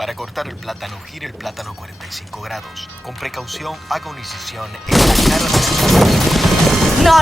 Para cortar el plátano, gire el plátano 45 grados. Con precaución, haga una incisión en la cara de... No.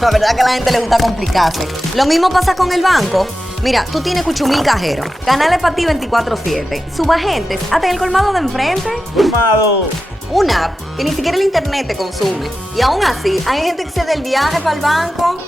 La verdad que a la gente le gusta complicarse. Lo mismo pasa con el banco. Mira, tú tienes cuchumil cajeros, canales para ti 24/7, subagentes, hasta en el colmado de enfrente. ¡Colmado! Una app que ni siquiera el internet te consume. Y aún así, hay gente que se da el viaje para el banco.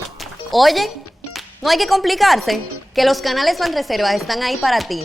Oye, no hay que complicarse, que los canales Banreservas están ahí para ti,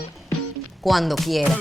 cuando quieras.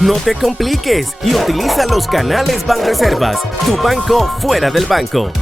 No te compliques y utiliza los canales Banreservas, tu banco fuera del banco.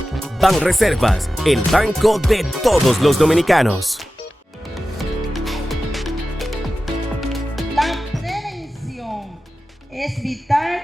Banreservas, el banco de todos los dominicanos. La prevención es vital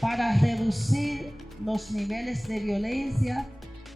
para reducir los niveles de violencia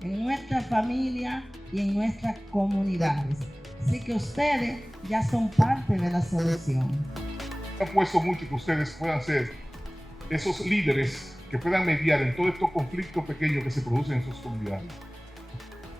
en nuestra familia y en nuestras comunidades. Así que ustedes ya son parte de la solución. Apuesto mucho que ustedes puedan ser esos líderes que puedan mediar en todos estos conflictos pequeños que se producen en sus comunidades.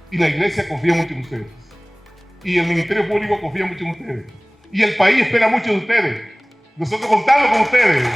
Y la iglesia confía mucho en ustedes. Y el Ministerio Público confía mucho en ustedes. Y el país espera mucho de ustedes. Nosotros contamos con ustedes.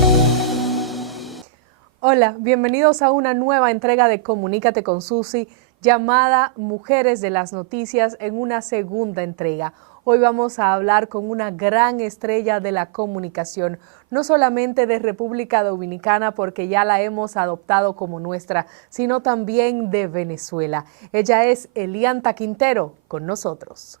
Hola, bienvenidos a una nueva entrega de Comunícate con Susi, llamada Mujeres de las Noticias, en una segunda entrega. Hoy vamos a hablar con una gran estrella de la comunicación, no solamente de República Dominicana, porque ya la hemos adoptado como nuestra, sino también de Venezuela. Ella es Elianta Quintero, con nosotros.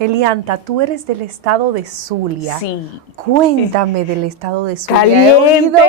Elianta, tú eres del estado de Zulia. Sí. Cuéntame del estado de Zulia.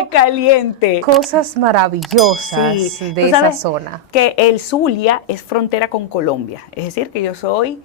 Caliente. Cosas maravillosas Sí. de esa zona. Que el Zulia es frontera con Colombia. Es decir, que yo soy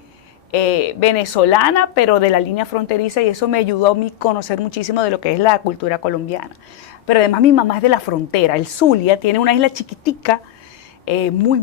venezolana, pero de la línea fronteriza, y eso me ayudó a mí conocer muchísimo de lo que es la cultura colombiana. Pero además mi mamá es de la frontera. El Zulia tiene una isla chiquitica, muy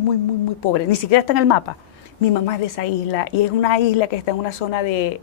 pobre. Ni siquiera está en el mapa. Mi mamá es de esa isla y es una isla que está en una zona de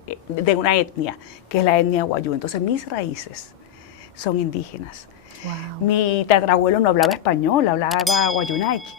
una etnia, que es la etnia guayú. Entonces mis raíces son indígenas. Wow. Mi tatarabuelo no hablaba español, hablaba guayunaiki.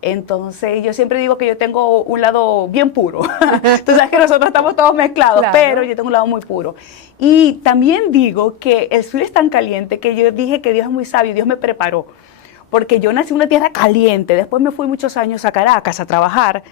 Entonces yo siempre digo que yo tengo un lado bien puro. Tú sabes que nosotros estamos todos mezclados, claro, pero yo tengo un lado muy puro. Y también digo que el sur es tan caliente que yo dije que Dios es muy sabio, Dios me preparó. Porque yo nací en una tierra caliente, después me fui muchos años a Caracas a trabajar,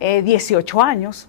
18 años,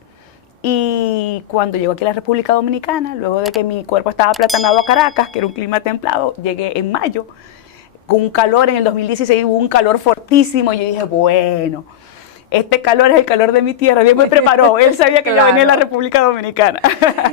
y cuando llego aquí a la República Dominicana, luego de que mi cuerpo estaba aplatanado a Caracas, que era un clima templado, llegué en mayo, con un calor, en el 2016 hubo un calor fortísimo, y yo dije, bueno, este calor es el calor de mi tierra, Dios me preparó, Él sabía que yo venía a la República Dominicana.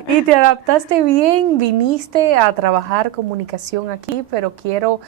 Y te adaptaste bien, viniste a trabajar comunicación aquí, pero quiero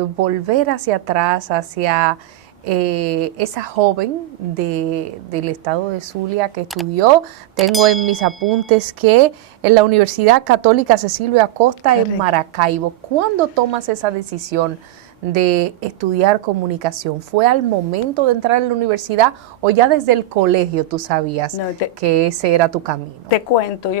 volver hacia atrás, hacia esa joven del estado de Zulia que estudió. Tengo en mis apuntes que en la Universidad Católica Cecilio Acosta, correcto, en Maracaibo. ¿Cuándo tomas esa decisión de estudiar comunicación? ¿Fue al momento de entrar en la universidad o ya desde el colegio tú sabías que ese era tu camino? Te cuento, yo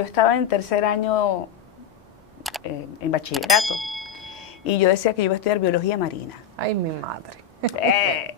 estaba en tercer año en bachillerato y yo decía que yo iba a estudiar biología marina. Ay, mi madre.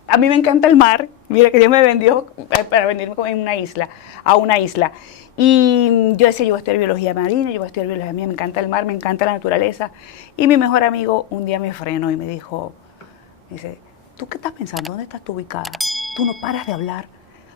A mí me encanta el mar. Mira que Dios me vendió para venirme a una isla. Y yo decía, yo voy a estudiar biología marina, yo voy a estudiar biología marina, me encanta el mar, me encanta la naturaleza. Y mi mejor amigo un día me frenó y me dice, ¿tú qué estás pensando? ¿Dónde estás tú ubicada? Tú no paras de hablar.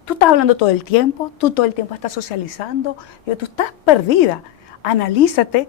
Tú estás hablando todo el tiempo, tú todo el tiempo estás socializando. Digo, tú estás perdida. Analízate,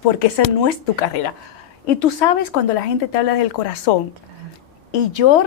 porque esa no es tu carrera. Y tú sabes cuando la gente te habla del corazón. Y yo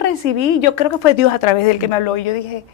creo que fue Dios a través del que me habló, y yo dije,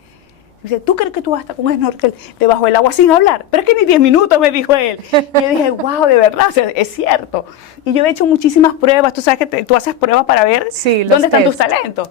¿tú crees que tú vas a estar con un snorkel debajo del agua sin hablar? Pero es que ni 10 minutos, me dijo él. Y yo dije, wow, de verdad, o sea, es cierto. Y yo he hecho muchísimas pruebas, tú sabes que tú haces pruebas para ver dónde están tus talentos.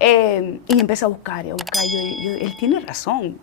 Y empecé a buscar, y él tiene razón.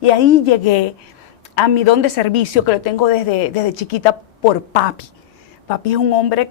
Y ahí llegué a mi don de servicio, que lo tengo desde chiquita por papi. Papi es un hombre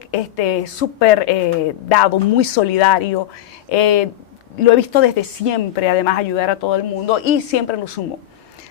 súper dado, muy solidario. Lo he visto desde siempre, además, ayudar a todo el mundo y siempre nos sumó,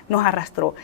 nos arrastró.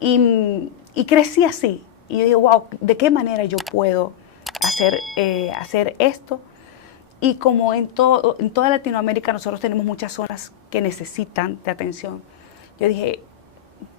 Y crecí así. Y yo digo, wow, ¿de qué manera yo puedo hacer esto? Y como en toda Latinoamérica nosotros tenemos muchas zonas que necesitan de atención, yo dije,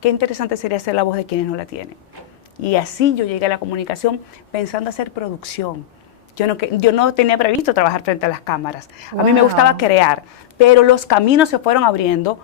qué interesante sería ser la voz de quienes no la tienen. Y así yo llegué a la comunicación pensando hacer producción. Yo no tenía previsto trabajar frente a las cámaras. Wow. A mí me gustaba crear, pero los caminos se fueron abriendo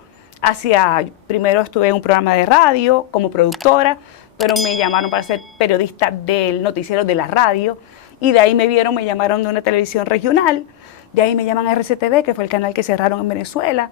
primero estuve en un programa de radio como productora, pero me llamaron para ser periodista del noticiero de la radio, y de ahí me llamaron de una televisión regional, de ahí me llaman a RCTV, que fue el canal que cerraron en Venezuela,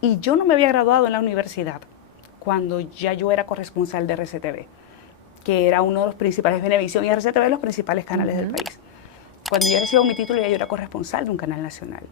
y yo no me había graduado en la universidad cuando ya yo era corresponsal de RCTV, que era uno de los principales, Venevisión y RCTV, los principales canales del país. Cuando yo recibo mi título, ya yo era corresponsal de un canal nacional.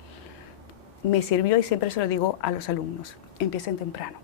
Me sirvió, y siempre se lo digo a los alumnos, empiecen temprano.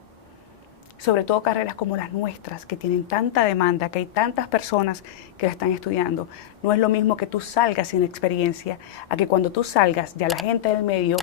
Sobre todo carreras como las nuestras, que tienen tanta demanda, que hay tantas personas que la están estudiando. No es lo mismo que tú salgas sin experiencia, a que cuando tú salgas ya la gente del medio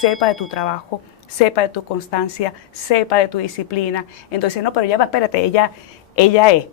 sepa de tu trabajo, sepa de tu constancia, sepa de tu disciplina. Entonces, no, pero ya va, espérate, ella es.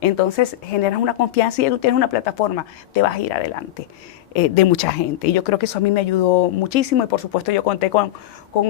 Entonces generas una confianza y tú tienes una plataforma, te vas a ir adelante de mucha gente. Y yo creo que eso a mí me ayudó muchísimo, y por supuesto yo conté con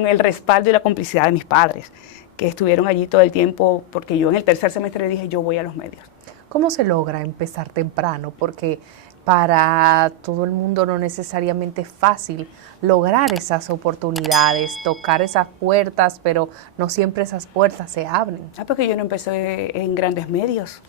el respaldo y la complicidad de mis padres, que estuvieron allí todo el tiempo, porque yo en el tercer semestre dije, yo voy a los medios. ¿Cómo se logra empezar temprano? Porque para todo el mundo no necesariamente es fácil lograr esas oportunidades, tocar esas puertas, pero no siempre esas puertas se abren. Porque yo no empecé en grandes medios.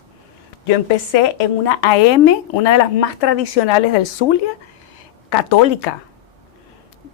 Yo empecé en una AM, una de las más tradicionales del Zulia, católica,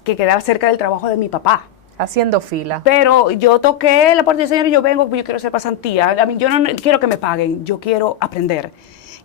que quedaba cerca del trabajo de mi papá. Haciendo fila. Pero yo toqué la puerta y señor, y yo vengo, yo quiero hacer pasantía. A mí, yo no quiero que me paguen, yo quiero aprender.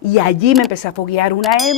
Y allí me empecé a foguear una AM,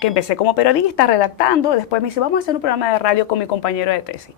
que empecé como periodista, redactando. Después me dice, vamos a hacer un programa de radio con mi compañero de tesis.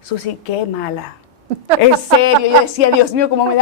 Susi, qué mala. En serio, yo decía, Dios mío, cómo me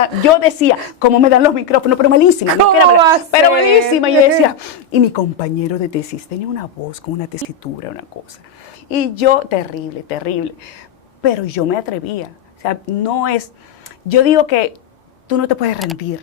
dan los micrófonos, pero malísima, no quiero hablar, pero malísima. Y yo decía, y mi compañero de tesis tenía una voz con una tesitura, una cosa. Y yo, terrible, terrible. Pero yo me atrevía. O sea, yo digo que tú no te puedes rendir.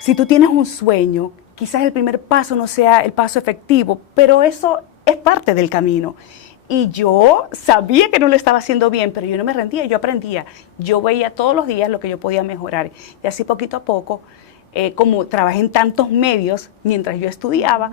Si tú tienes un sueño, quizás el primer paso no sea el paso efectivo, pero eso es parte del camino. Y yo sabía que no lo estaba haciendo bien, pero yo no me rendía, yo aprendía. Yo veía todos los días lo que yo podía mejorar. Y así poquito a poco, como trabajé en tantos medios mientras yo estudiaba,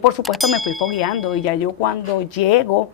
por supuesto me fui fogueando. Y ya yo cuando llego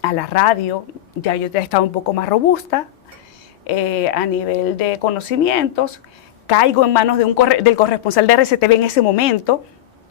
a la radio, ya yo estaba un poco más robusta a nivel de conocimientos. Caigo en manos del corresponsal de RCTV en ese momento,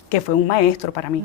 que fue un maestro para mí.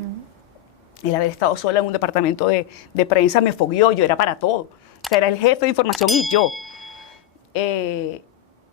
El haber estado sola en un departamento de prensa me fogueó, yo era para todo. O sea, era el jefe de información y yo.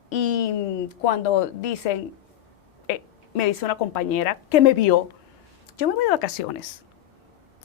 Y cuando dicen, me dice una compañera que me vio, yo me voy de vacaciones.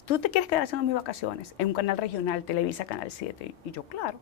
¿Tú te quieres quedar haciendo mis vacaciones en un canal regional, Televisa Canal 7? Y yo, claro.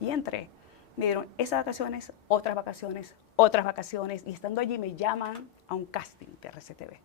Y entré. Me dieron esas vacaciones, otras vacaciones, y estando allí me llaman a un casting de RCTV.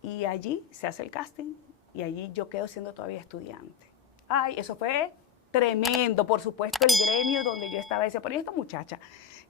Y allí se hace el casting, y allí yo quedo siendo todavía estudiante. Ay, eso fue tremendo. Por supuesto, el gremio donde yo estaba decía, pero ¿y esta muchacha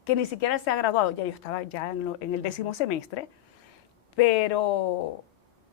que ni siquiera se ha graduado? Ya yo estaba ya en el 10º semestre, pero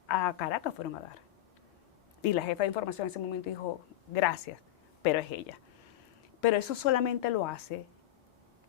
a Caracas fueron a dar. Y la jefa de información en ese momento dijo, gracias, pero es ella. Pero eso solamente lo hace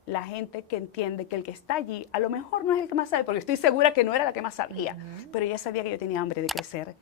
la gente que entiende que el que está allí a lo mejor no es el que más sabe, porque estoy segura que no era la que más sabía, pero ella sabía que yo tenía hambre de crecer,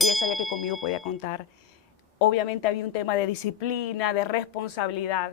ella sabía que conmigo podía contar. Obviamente había un tema de disciplina, de responsabilidad,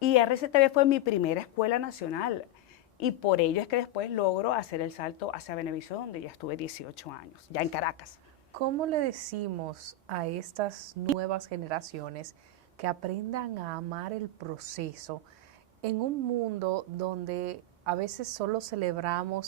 y RCTV fue mi primera escuela nacional, y por ello es que después logro hacer el salto hacia Venevisión, donde ya estuve 18 años, ya en Caracas. ¿Cómo le decimos a estas nuevas generaciones que aprendan a amar el proceso en un mundo donde a veces solo celebramos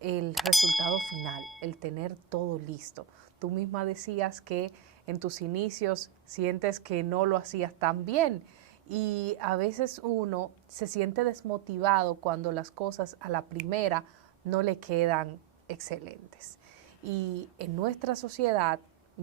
el resultado final, el tener todo listo? Tú misma decías que en tus inicios sientes que no lo hacías tan bien, y a veces uno se siente desmotivado cuando las cosas a la primera no le quedan excelentes. y en nuestra sociedad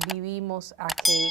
vivimos a que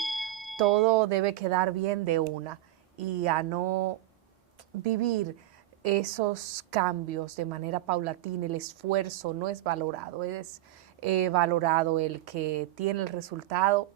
todo debe quedar bien de una y a no vivir esos cambios de manera paulatina. El esfuerzo no es valorado, es valorado el que tiene el resultado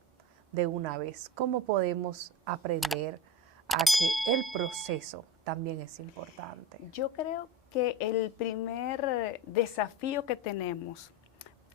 de una vez. ¿Cómo podemos aprender a que el proceso también es importante? Yo creo que el primer desafío que tenemos,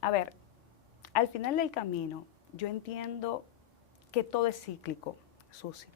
a ver, al final del camino, yo entiendo que todo es cíclico, Susi.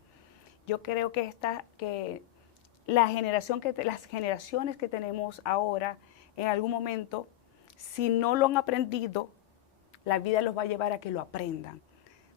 Yo creo que las generaciones que tenemos ahora, en algún momento, si no lo han aprendido, la vida los va a llevar a que lo aprendan.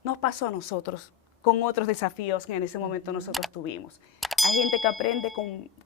Nos pasó a nosotros con otros desafíos que en ese momento nosotros tuvimos. Hay gente que aprende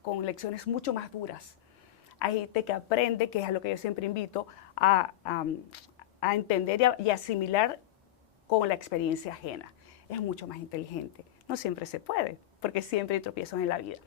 con lecciones mucho más duras. Hay gente que aprende, que es a lo que yo siempre invito, a entender y asimilar con la experiencia ajena. Es mucho más inteligente. No siempre se puede, porque siempre hay tropiezos en la vida.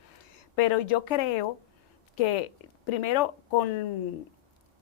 Pero yo creo que primero con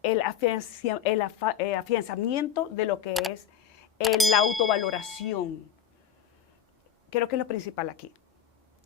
el afianzamiento de lo que es la autovaloración, creo que es lo principal aquí.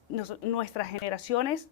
Nuestras generaciones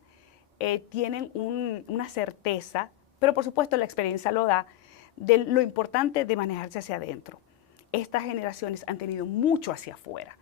tienen una certeza, pero por supuesto la experiencia lo da, de lo importante de manejarse hacia adentro. Estas generaciones han tenido mucho hacia afuera.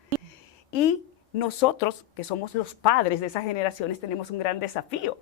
Y nosotros, que somos los padres de esas generaciones, tenemos un gran desafío,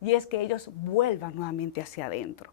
y es que ellos vuelvan nuevamente hacia adentro.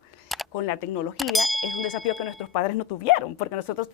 Con la tecnología es un desafío que nuestros padres no tuvieron, porque nosotros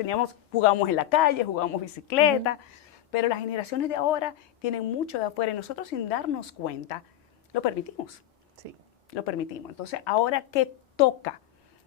jugábamos en la calle, jugábamos bicicleta, pero las generaciones de ahora tienen mucho de afuera y nosotros sin darnos cuenta lo permitimos. Sí, lo permitimos. Entonces, ¿ahora qué toca?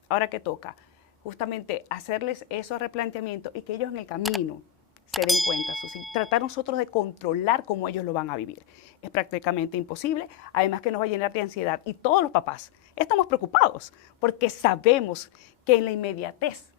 Ahora qué toca, justamente hacerles esos replanteamientos y que ellos en el camino se den cuenta. Tratar nosotros de controlar cómo ellos lo van a vivir es prácticamente imposible, además que nos va a llenar de ansiedad. Y todos los papás estamos preocupados porque sabemos que en la inmediatez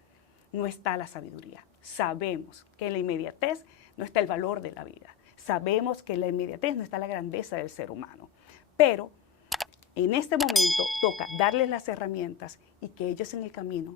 no está la sabiduría. Sabemos que en la inmediatez no está el valor de la vida. Sabemos que en la inmediatez no está la grandeza del ser humano. Pero en este momento toca darles las herramientas y que ellos en el camino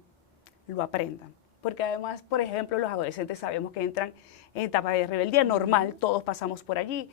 lo aprendan. Porque además, por ejemplo, los adolescentes sabemos que entran en etapa de rebeldía normal, todos pasamos por allí.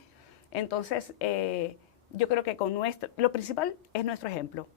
Entonces, yo creo que lo principal es nuestro ejemplo,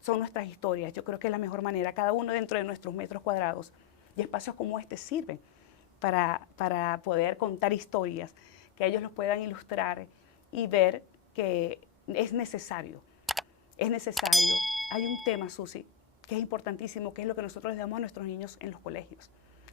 son nuestras historias. Yo creo que es la mejor manera, cada uno dentro de nuestros metros cuadrados, y espacios como este sirven para poder contar historias, que ellos los puedan ilustrar y ver que es necesario. Hay un tema, Susi, que es importantísimo, que es lo que nosotros les damos a nuestros niños en los colegios.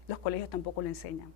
Los colegios tampoco lo enseñan.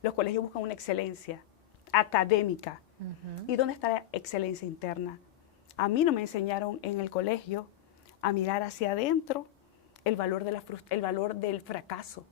Los colegios buscan una excelencia académica. ¿Y dónde está la excelencia interna? A mí no me enseñaron en el colegio a mirar hacia adentro el valor del fracaso.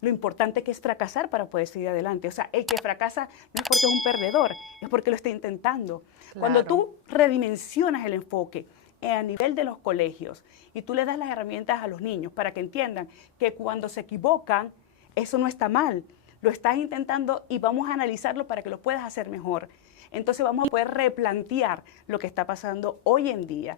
Lo importante que es fracasar para poder seguir adelante. O sea, el que fracasa no es porque es un perdedor, es porque lo está intentando. Claro. Cuando tú redimensionas el enfoque a nivel de los colegios y tú le das las herramientas a los niños para que entiendan que cuando se equivocan, eso no está mal, lo estás intentando y vamos a analizarlo para que lo puedas hacer mejor. Entonces vamos a poder replantear lo que está pasando hoy en día,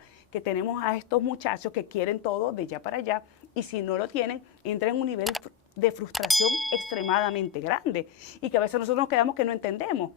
que tenemos a estos muchachos que quieren todo de ya para allá y si no lo tienen, entran en un nivel de frustración extremadamente grande y que a veces nosotros nos quedamos que no entendemos,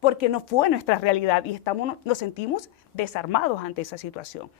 porque no fue nuestra realidad y nos sentimos desarmados ante esa situación.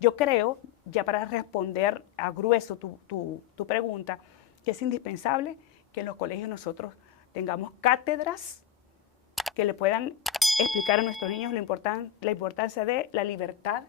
Yo creo, ya para responder a grueso tu pregunta, que es indispensable que en los colegios nosotros tengamos cátedras que le puedan explicar a nuestros niños la importancia de la libertad,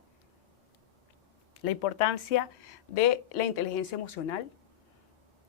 la importancia de la inteligencia emocional,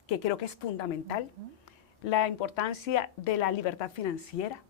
que creo que es fundamental, la importancia de la libertad financiera,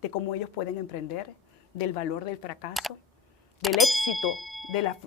de cómo ellos pueden emprender, del valor del fracaso, del éxito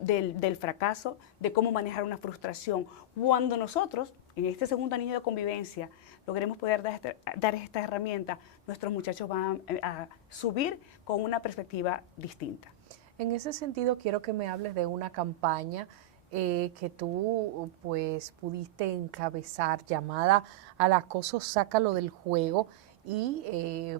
del fracaso, de cómo manejar una frustración. Cuando nosotros, en este segundo año de convivencia, logremos poder dar estas herramientas, nuestros muchachos van a subir con una perspectiva distinta. En ese sentido, quiero que me hables de una campaña que tú pues pudiste encabezar, llamada Al acoso, sácalo del juego, y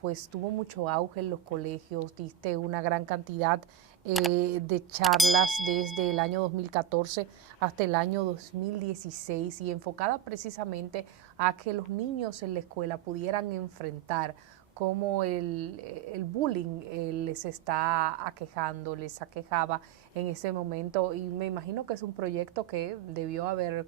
pues tuvo mucho auge en los colegios, diste una gran cantidad de charlas desde el año 2014 hasta el año 2016 y enfocada precisamente a que los niños en la escuela pudieran enfrentar cómo el bullying les está aquejando, les aquejaba en ese momento, y me imagino que es un proyecto que debió haber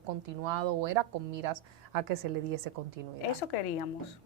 continuado o era con miras a que se le diese continuidad. Eso queríamos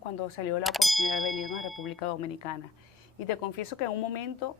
cuando salió la oportunidad de venirnos a República Dominicana. Y te confieso que en un momento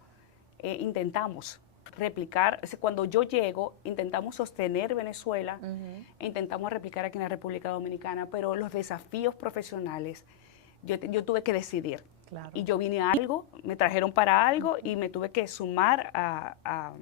intentamos replicar, cuando yo llego, intentamos sostener Venezuela e intentamos replicar aquí en la República Dominicana, pero los desafíos profesionales, yo tuve que decidir. Claro. Y yo vine a algo, me trajeron para algo y me tuve que sumar a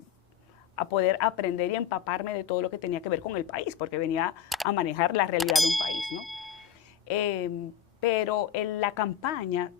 poder aprender y empaparme de todo lo que tenía que ver con el país, porque venía a manejar la realidad de un país, ¿no? Pero en la campaña,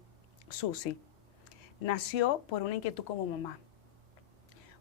Susi, nació por una inquietud como mamá.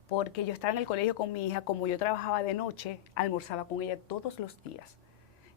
Porque yo estaba en el colegio con mi hija, como yo trabajaba de noche, almorzaba con ella todos los días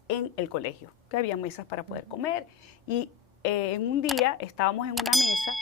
en el colegio, que había mesas para poder comer. Y en un día estábamos en una mesa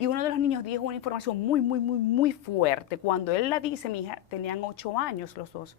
y uno de los niños dijo una información muy fuerte. Cuando él la dice, mi hija, tenían 8 años los dos.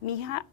Mi hija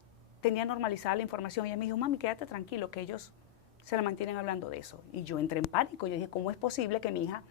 tenía normalizada la información y ella me dijo, mami, quédate tranquilo, que ellos se la mantienen hablando de eso. Y yo entré en pánico. Yo dije, ¿cómo es posible que mi hija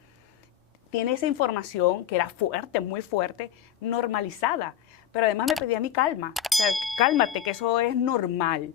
tiene esa información que era fuerte, muy fuerte, normalizada? Pero además me pedía mi calma. O sea, cálmate, que eso es normal.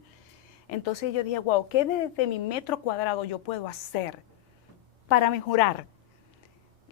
Entonces yo dije, wow, ¿qué desde mi metro cuadrado yo puedo hacer para mejorar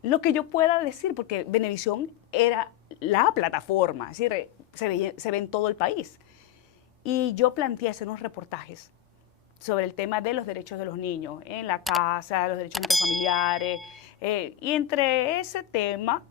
lo que yo pueda decir? Porque Venevisión era la plataforma, es decir, se ve en todo el país. Y yo planteé hacer unos reportajes sobre el tema de los derechos de los niños en la casa, los derechos intrafamiliares, y entre ese tema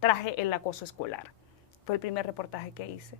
traje el acoso escolar. Fue el primer reportaje que hice.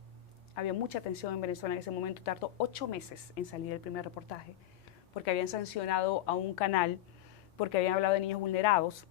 Había mucha tensión en Venezuela en ese momento, tardó 8 meses en salir el primer reportaje, porque habían sancionado a un canal, porque habían hablado de niños vulnerados.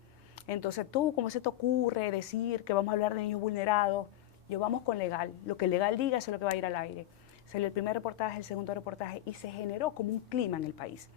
Entonces, tú, ¿cómo se te ocurre decir que vamos a hablar de niños vulnerados? Yo, vamos con legal, lo que el legal diga, eso es lo que va a ir al aire. Salió el primer reportaje, el segundo reportaje, y se generó como un clima en el país,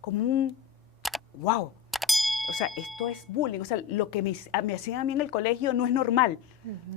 como un wow. O sea, esto es bullying, o sea, lo que me hacían a mí en el colegio no es normal,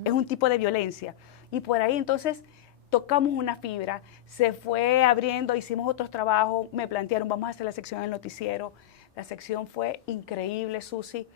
es un tipo de violencia. Y por ahí entonces tocamos una fibra, se fue abriendo, hicimos otros trabajos, me plantearon, vamos a hacer la sección del noticiero. La sección fue increíble, Susi,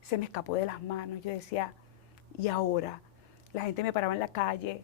se me escapó de las manos. Yo decía, ¿y ahora? La gente me paraba en la calle,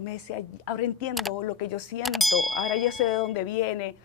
me decía, ahora entiendo lo que yo siento, ahora yo sé de dónde viene.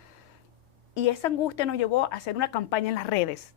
Y esa angustia nos llevó a hacer una campaña en las redes,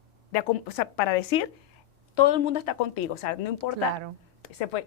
o sea, para decir, todo el mundo está contigo, o sea, no importa. Claro.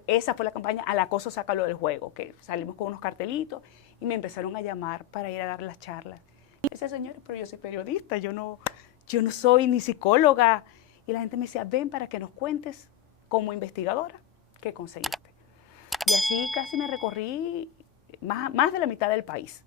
Esa fue la campaña, al acoso sácalo del juego, que salimos con unos cartelitos y me empezaron a llamar para ir a dar las charlas. Y decía, señores, pero yo soy periodista, yo no soy ni psicóloga. Y la gente me decía, ven para que nos cuentes como investigadora qué conseguiste. Y así casi me recorrí más de la mitad del país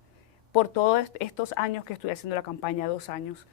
por todos estos años que estuve haciendo la campaña, 2 años.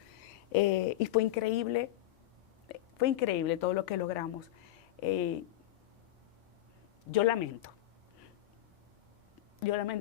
Y fue increíble todo lo que logramos. Yo lamento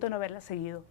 no haberla seguido,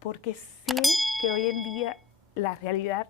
porque sé que hoy en día la realidad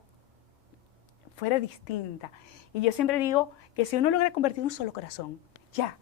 fuera distinta. Y yo siempre digo que si uno logra convertir un solo corazón, ya,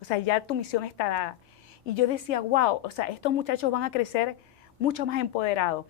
o sea, ya tu misión está dada. Y yo decía, wow, o sea, estos muchachos van a crecer mucho más empoderados.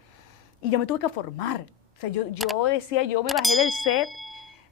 Y yo me tuve que formar. O sea, yo decía, yo me bajé del set.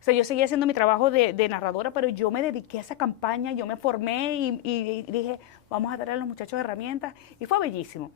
O sea, yo seguía haciendo mi trabajo de narradora, pero yo me dediqué a esa campaña, yo me formé y dije, vamos a darle a los muchachos herramientas. Y fue bellísimo.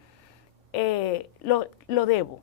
Lo debo.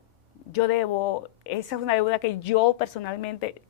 Yo debo, esa es una deuda que yo personalmente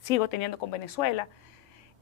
sigo teniendo con Venezuela,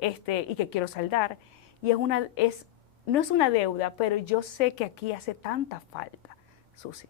y que quiero saldar. Y no es una deuda, pero yo sé que aquí hace tanta falta, Susi.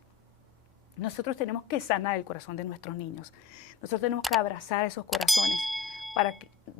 Nosotros tenemos que sanar el corazón de nuestros niños. Nosotros tenemos que abrazar esos corazones para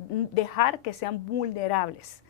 dejar que sean vulnerables,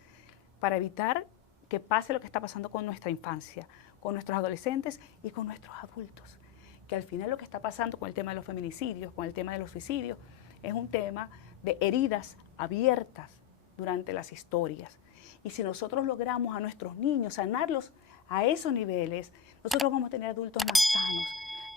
para evitar que pase lo que está pasando con nuestra infancia, con nuestros adolescentes y con nuestros adultos. Que al final lo que está pasando con el tema de los feminicidios, con el tema de los suicidios, es un tema de heridas abiertas durante las historias. Y si nosotros logramos a nuestros niños sanarlos a esos niveles, nosotros vamos a tener adultos más sanos,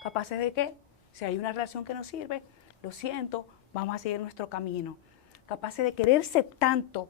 capaces de que, si hay una relación que nos sirve, lo siento, vamos a seguir nuestro camino, capaces de quererse tanto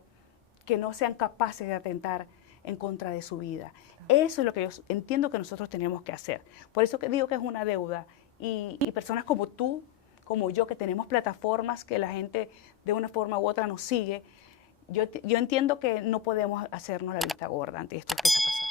que no sean capaces de atentar en contra de su vida. Eso es lo que yo entiendo que nosotros tenemos que hacer. Por eso que digo que es una deuda. Y personas como tú, como yo, que tenemos plataformas que la gente de una forma u otra nos sigue, yo entiendo que no podemos hacernos la vista gorda ante esto que está pasando.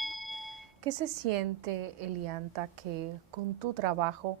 ¿Qué se siente, Elianta, que con tu trabajo,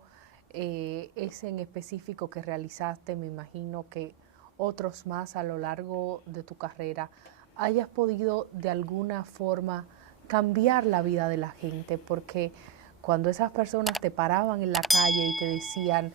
ese en específico que realizaste, me imagino que otros más a lo largo de tu carrera, hayas podido de alguna forma cambiar la vida de la gente? Porque cuando esas personas te paraban en la calle y te decían,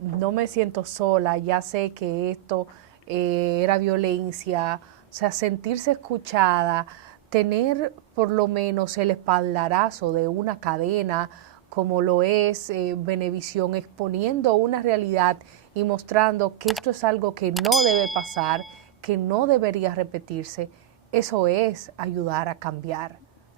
no me siento sola, ya sé que esto era violencia, o sea, sentirse escuchada, tener por lo menos el espaldarazo de una cadena como lo es Venevisión, exponiendo una realidad y mostrando que esto es algo que no debe pasar, que no debería repetirse, eso es ayudar a cambiar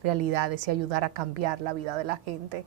realidades y ayudar a cambiar la vida de la gente.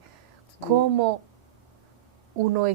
Sí. ¿Cómo uno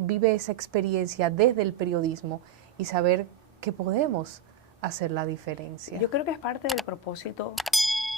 vive esa experiencia desde el periodismo y saber que podemos hacer la diferencia? Yo creo que es parte del propósito.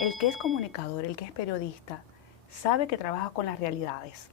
El que es comunicador, el que es periodista, sabe que trabaja con las realidades.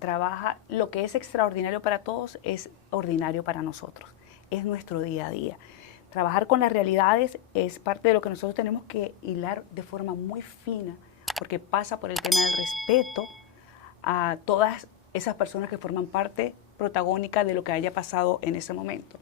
Trabaja, lo que es extraordinario para todos es ordinario para nosotros. Es nuestro día a día. Trabajar con las realidades es parte de lo que nosotros tenemos que hilar de forma muy fina, porque pasa por el tema del respeto a todas esas personas que forman parte protagónica de lo que haya pasado en ese momento.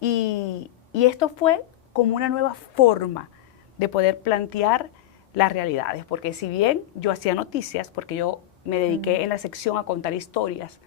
Y esto fue como una nueva forma de poder plantear las realidades, porque si bien yo hacía noticias, porque yo me dediqué en la sección a contar historias,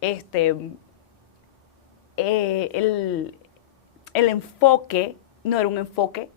el enfoque no era un enfoque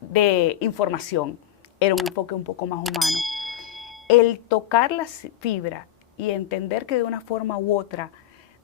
de información, era un enfoque un poco más humano. El tocar la fibra y entender que de una forma u otra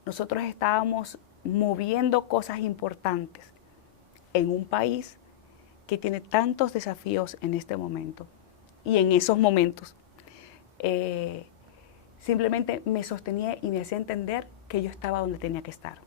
nosotros estábamos moviendo cosas importantes en un país que tiene tantos desafíos en este momento y en esos momentos, simplemente me sostenía y me hacía entender que yo estaba donde tenía que estar,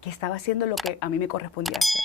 que estaba haciendo lo que a mí me correspondía hacer.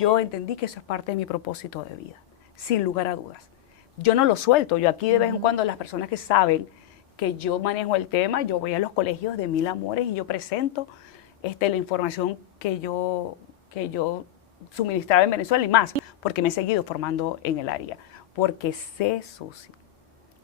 Yo entendí que eso es parte de mi propósito de vida, sin lugar a dudas. Yo no lo suelto, yo aquí de vez en cuando las personas que saben que yo manejo el tema, yo voy a los colegios de Mil Amores y yo presento la información que yo suministraba en Venezuela y más, porque me he seguido formando en el área, porque sé, Susi,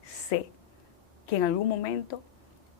sé que en algún momento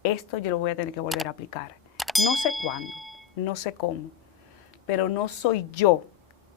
esto yo lo voy a tener que volver a aplicar. No sé cuándo, no sé cómo, pero no soy yo,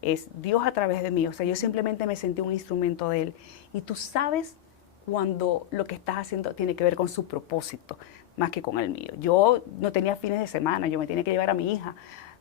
es Dios a través de mí. O sea, yo simplemente me sentí un instrumento de Él. Y tú sabes cuando lo que estás haciendo tiene que ver con su propósito, más que con el mío. Yo no tenía fines de semana, yo me tenía que llevar a mi hija,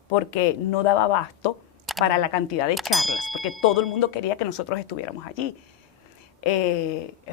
porque no daba abasto para la cantidad de charlas, porque todo el mundo quería que nosotros estuviéramos allí.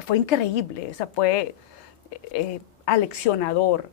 Fue increíble, o sea, fue aleccionador,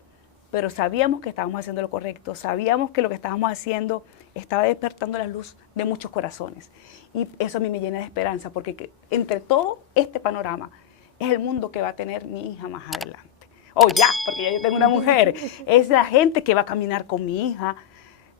pero sabíamos que estábamos haciendo lo correcto, sabíamos que lo que estábamos haciendo estaba despertando la luz de muchos corazones. Y eso a mí me llena de esperanza, porque entre todo este panorama es el mundo que va a tener mi hija más adelante. O ya, porque ya yo tengo una mujer, es la gente que va a caminar con mi hija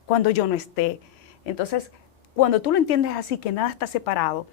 cuando yo no esté. Entonces, cuando tú lo entiendes así, que nada está separado,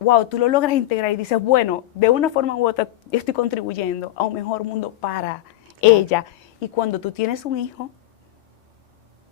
wow, tú lo logras integrar y dices, bueno, de una forma u otra estoy contribuyendo a un mejor mundo para ella. Y cuando tú tienes un hijo,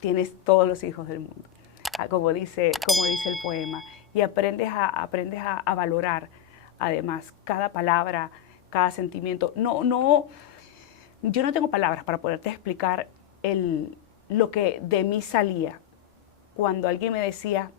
tienes todos los hijos del mundo, como dice el poema. Y aprendes a valorar, además, cada palabra, cada sentimiento. Yo no tengo palabras para poderte explicar lo que de mí salía cuando alguien me decía,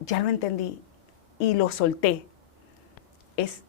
ya lo entendí y lo solté. Es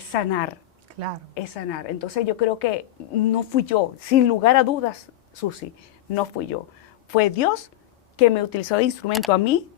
sanar. Claro. Es sanar. Entonces yo creo que no fui yo, sin lugar a dudas, Susi, no fui yo. Fue Dios que me utilizó de instrumento a mí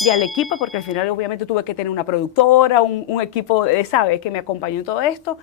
y al equipo, porque al final obviamente tuve que tener una productora, un equipo, ¿sabes?, que me acompañó en todo esto,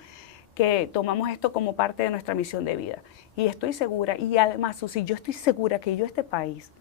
que tomamos esto como parte de nuestra misión de vida. Y estoy segura, y además, Susi, yo estoy segura que yo este país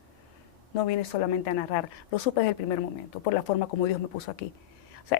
no vine solamente a narrar, lo supe desde el primer momento, por la forma como Dios me puso aquí. O sea,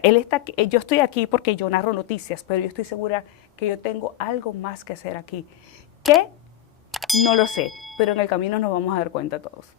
yo estoy aquí porque yo narro noticias, pero yo estoy segura que yo tengo algo más que hacer aquí. ¿Qué? No lo sé, pero en el camino nos vamos a dar cuenta todos.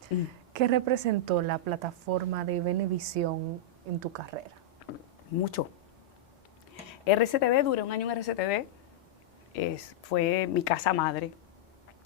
¿Qué representó la plataforma de Venevisión en tu carrera? Mucho. RCTV, duré un año en RCTV, fue mi casa madre,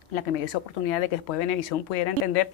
la que me dio esa oportunidad de que después Venevisión pudiera entender,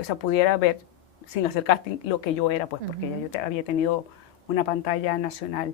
o sea, pudiera ver, sin hacer casting, lo que yo era, pues, porque ya yo había tenido una pantalla nacional.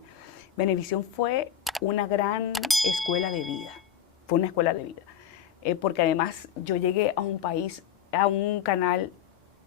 Venevisión fue una gran escuela de vida, fue una escuela de vida, porque además yo llegué a un país, a un canal,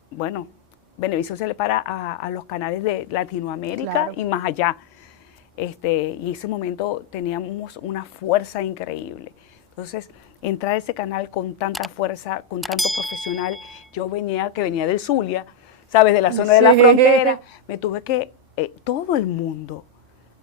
bueno, Venevisión se le para a los canales de Latinoamérica, claro, y más allá. Y ese momento teníamos una fuerza increíble. Entonces, entrar a ese canal con tanta fuerza, con tanto profesional, yo venía del Zulia, ¿sabes? De la zona de la frontera, me tuve que, todo el mundo,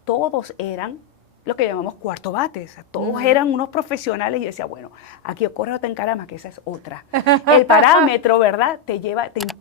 todos eran lo que llamamos cuarto bate, o sea, todos eran unos profesionales, y yo decía, bueno, aquí ocurre otra encarama, que esa es otra. El parámetro, ¿verdad?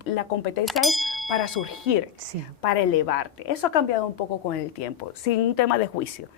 La competencia es para surgir, para elevarte. Eso ha cambiado un poco con el tiempo, sin un tema de juicio.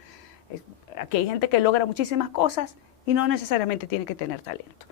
Aquí hay gente que logra muchísimas cosas y no necesariamente tiene que tener talento.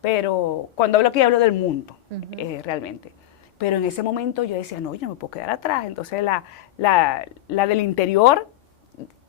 Pero cuando hablo aquí, hablo del mundo, realmente. Pero en ese momento yo decía, no, yo no me puedo quedar atrás. Entonces la del interior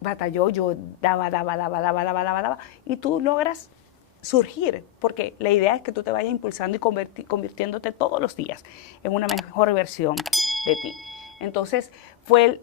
batalló, yo daba, y tú logras surgir, porque la idea es que tú te vayas impulsando y convirtiéndote todos los días en una mejor versión de ti. Entonces fue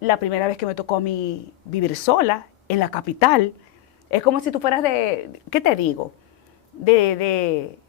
la primera vez que me tocó a mí vivir sola en la capital. Es como si tú fueras ¿qué te digo?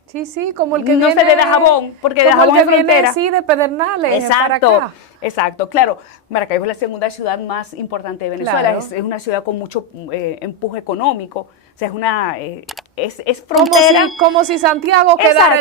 Sí, como el que no viene... sé, de Dajabón, porque de Dajabón es frontera. Sí, de Pedernales, exacto, para acá. Exacto, claro. Maracaibo es la segunda ciudad más importante de Venezuela, claro. es una ciudad con mucho empuje económico, o sea, es frontera. Como si Santiago quedara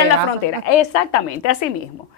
en la frontera. Exactamente, así mismo.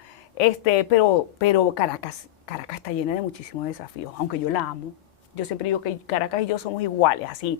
Pero Caracas está llena de muchísimos desafíos, aunque yo la amo. Yo siempre digo que Caracas y yo somos iguales, así,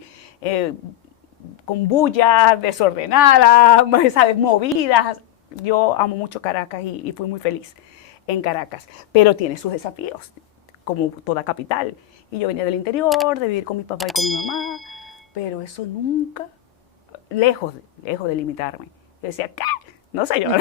con bullas, desordenadas, ¿sabes? Movidas. Yo amo mucho Caracas y fui muy feliz en Caracas, pero tiene sus desafíos, como toda capital. Y yo venía del interior, de vivir con mi papá y con mi mamá, pero eso nunca, lejos de limitarme. Yo decía, ¿qué? No señor,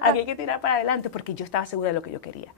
aquí hay que tirar para adelante, porque yo estaba segura de lo que yo quería.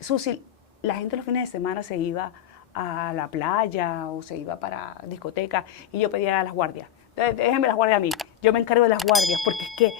Susi, la gente los fines de semana se iba a la playa o se iba para discoteca y yo pedía a las guardias, déjenme las guardias a mí, yo me encargo de las guardias, porque es que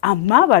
amaba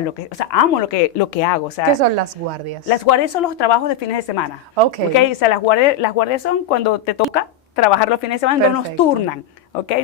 amo lo que hago. O sea, ¿qué son las guardias? Las guardias son los trabajos de fines de semana. Okay. O sea, las guardias son cuando te toca trabajar los fines de semana, entonces nos turnan,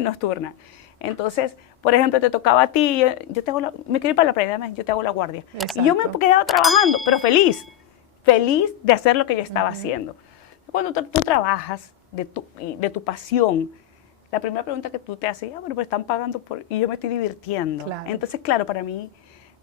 nos turnan. Entonces, por ejemplo, te tocaba a ti, me quiero ir para la playa, yo te hago la guardia. Exacto. Y yo me quedaba trabajando, pero feliz de hacer lo que yo estaba haciendo. Cuando tú trabajas de tu pasión, la primera pregunta que tú te haces, pero están pagando y yo me estoy divirtiendo. Claro. Entonces, claro, para mí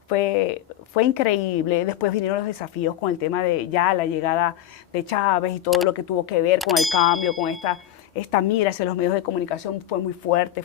fue increíble. Después vinieron los desafíos con el tema de ya la llegada de Chávez y todo lo que tuvo que ver con el cambio, con esta mira hacia los medios de comunicación fue muy fuerte.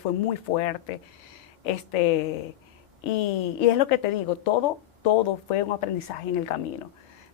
Y es lo que te digo, todo fue un aprendizaje en el camino.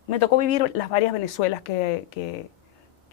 Me tocó vivir las varias Venezuelas que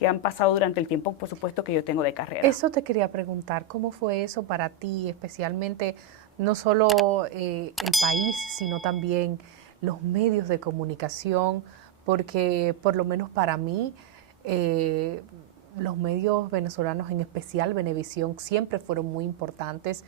han pasado durante el tiempo, por supuesto, que yo tengo de carrera. Eso te quería preguntar, ¿cómo fue eso para ti, especialmente no solo el país, sino también los medios de comunicación? Porque por lo menos para mí, los medios venezolanos, en especial Venevisión, siempre fueron muy importantes.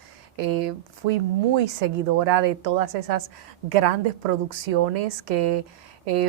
Fui muy seguidora de todas esas grandes producciones que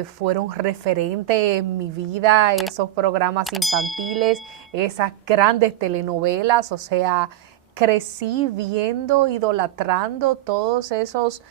fueron referentes en mi vida, esos programas infantiles, esas grandes telenovelas. O sea, crecí viendo, idolatrando todos esos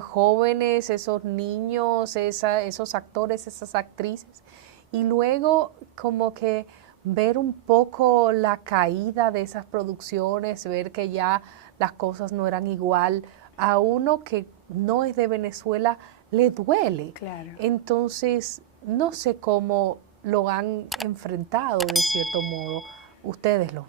jóvenes, esos niños, esos actores, esas actrices. Y luego como que ver un poco la caída de esas producciones, ver que ya las cosas no eran igual, a uno que no es de Venezuela le duele. Claro. Entonces, no sé cómo lo han enfrentado de cierto modo ustedes los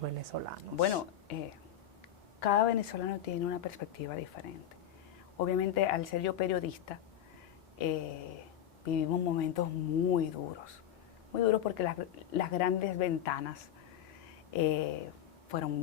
venezolanos. Bueno, cada venezolano tiene una perspectiva diferente. Obviamente, al ser yo periodista, vivimos momentos muy duros porque las grandes ventanas fueron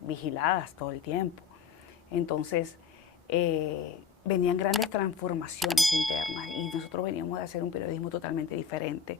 vigiladas todo el tiempo. Entonces, venían grandes transformaciones internas y nosotros veníamos de hacer un periodismo totalmente diferente.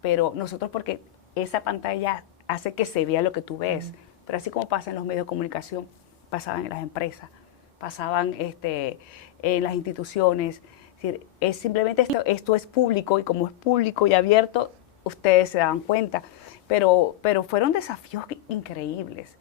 Pero nosotros, porque esa pantalla hace que se vea lo que tú ves, pero así como pasa en los medios de comunicación, pasaban en las empresas, pasaban en las instituciones. Es decir, es simplemente esto es público, y como es público y abierto, ustedes se dan cuenta. Pero fueron desafíos increíbles,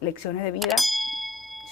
lecciones de vida.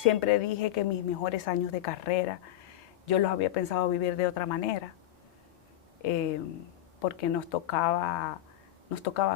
Siempre dije que mis mejores años de carrera yo los había pensado vivir de otra manera, porque nos tocaba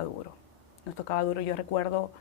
duro. Yo recuerdo,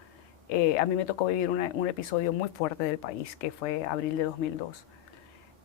a mí me tocó vivir un episodio muy fuerte del país, que fue abril de 2002,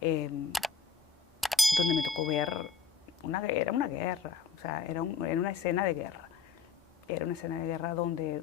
donde me tocó ver era una guerra, o sea, era una escena de guerra. Era una escena de guerra donde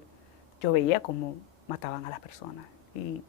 yo veía cómo mataban a las personas. Y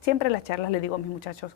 siempre en las charlas le digo a mis muchachos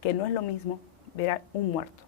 que no es lo mismo ver a un muerto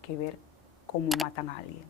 que ver cómo matan a alguien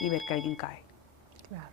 y ver que alguien cae. Claro.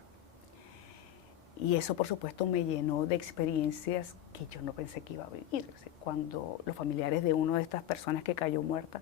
Y eso, por supuesto, me llenó de experiencias que yo no pensé que iba a vivir. O sea, cuando los familiares de una de estas personas que cayó muerta,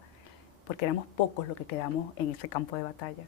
porque éramos pocos los que quedamos en ese campo de batalla,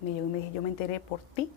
me llegó y me dije, yo me enteré por ti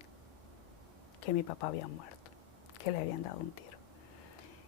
que mi papá había muerto, que le habían dado un tiro.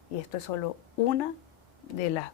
Y esto es solo una de las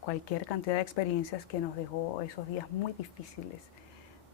cualquier cantidad de experiencias que nos dejó esos días muy difíciles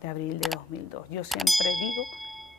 de abril de 2002. Yo siempre digo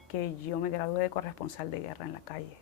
que yo me gradué de corresponsal de guerra en la calle.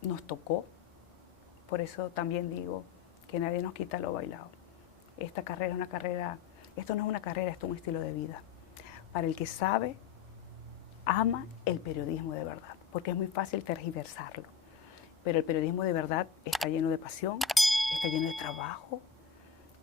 Nos tocó, por eso también digo que nadie nos quita lo bailado. Esta carrera es una carrera, esto no es una carrera, esto es un estilo de vida. Para el que sabe, ama el periodismo de verdad, porque es muy fácil tergiversarlo. Pero el periodismo de verdad está lleno de pasión, está lleno de trabajo,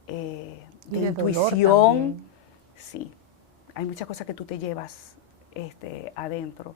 de intuición. Sí, hay muchas cosas que tú te llevas adentro.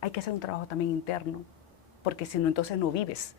Hay que hacer un trabajo también interno, porque si no, entonces no vives.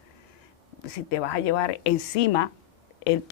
Si te vas a llevar encima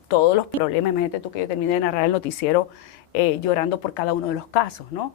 todos los problemas, imagínate tú que yo terminé de narrar el noticiero llorando por cada uno de los casos, ¿no?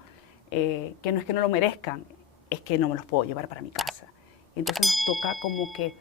Que no es que no lo merezcan, es que no me los puedo llevar para mi casa. Y entonces nos toca como que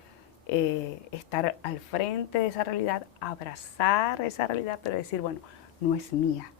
estar al frente de esa realidad, abrazar esa realidad, pero decir, bueno, no es mía,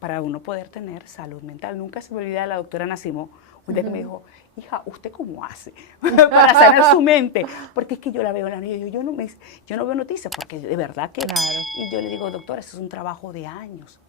para uno poder tener salud mental. Nunca se me olvida de la doctora Nacimó, un día que me dijo, hija, ¿usted cómo hace para sanar su mente? Porque es que yo la veo en la noche, yo no veo noticias, porque de verdad que... Claro. Y yo le digo, doctora, eso es un trabajo de años,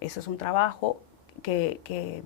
eso es un trabajo que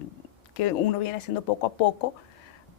uno viene haciendo poco a poco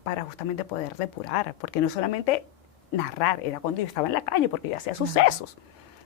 para justamente poder depurar, porque no solamente narrar, era cuando yo estaba en la calle, porque yo hacía sucesos.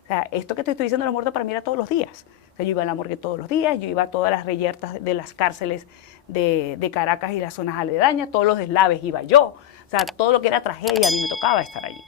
O sea, esto que te estoy diciendo de la muerte para mí era todos los días. O sea, yo iba a la morgue todos los días, yo iba a todas las reyertas de las cárceles de Caracas y las zonas aledañas, todos los deslaves iba yo. O sea, todo lo que era tragedia, a mí me tocaba estar allí.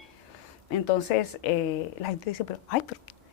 Entonces, la gente dice, pero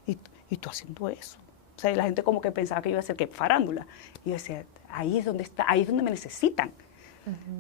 ¿y tú haciendo eso? O sea, y la gente como que pensaba que iba a ser que farándula. Y yo decía, ahí es donde me necesitan.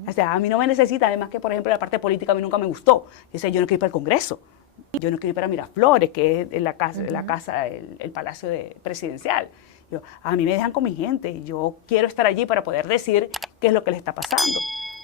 O sea, a mí no me necesitan, además que, por ejemplo, la parte política a mí nunca me gustó. Yo decía, yo no quiero ir para el Congreso, yo no quiero ir para Miraflores, que es la casa, el palacio presidencial. A mí me dejan con mi gente, yo quiero estar allí para poder decir qué es lo que les está pasando.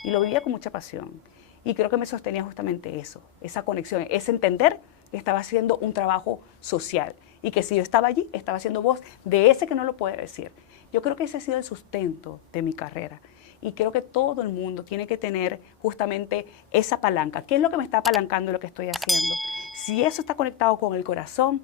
Y lo vivía con mucha pasión. Y creo que me sostenía justamente eso, esa conexión, ese entender que estaba haciendo un trabajo social. Y que si yo estaba allí, estaba haciendo voz de ese que no lo puede decir. Yo creo que ese ha sido el sustento de mi carrera. Y creo que todo el mundo tiene que tener justamente esa palanca. ¿Qué es lo que me está apalancando lo que estoy haciendo? Si eso está conectado con el corazón,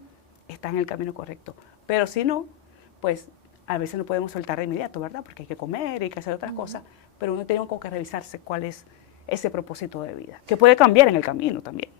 está en el camino correcto. Pero si no, pues a veces no podemos soltar de inmediato, ¿verdad? Porque hay que comer, hay que hacer otras cosas. Pero uno tiene como que revisarse cuál es ese propósito de vida, que puede cambiar en el camino también.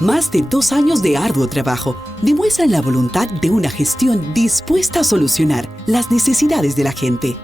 Más de 2 años de arduo trabajo demuestran la voluntad de una gestión dispuesta a solucionar las necesidades de la gente.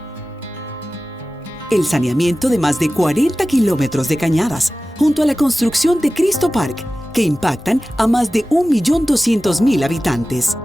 El saneamiento de más de 40 kilómetros de cañadas, junto a la construcción de Cristo Park, que impactan a más de 1.200.000 habitantes.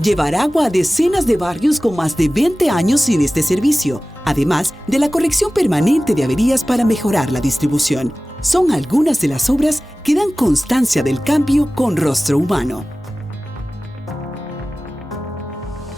Llevar agua a decenas de barrios con más de 20 años sin este servicio, además de la corrección permanente de averías para mejorar la distribución. Son algunas de las obras que dan constancia del cambio con rostro humano.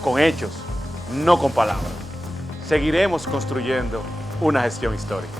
Con hechos, no con palabras. Seguiremos construyendo una gestión histórica.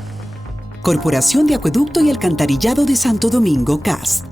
Corporación de Acueducto y Alcantarillado de Santo Domingo, CAS.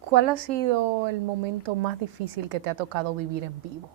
¿Cuál ha sido el momento más difícil que te ha tocado vivir en vivo?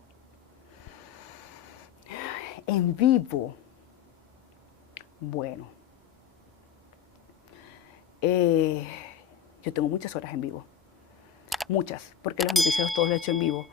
En vivo. Bueno. Yo tengo muchas horas en vivo. Muchas, porque los noticieros todos lo he hecho en vivo.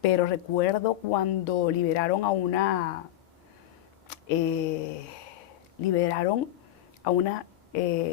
Pero recuerdo cuando liberaron a una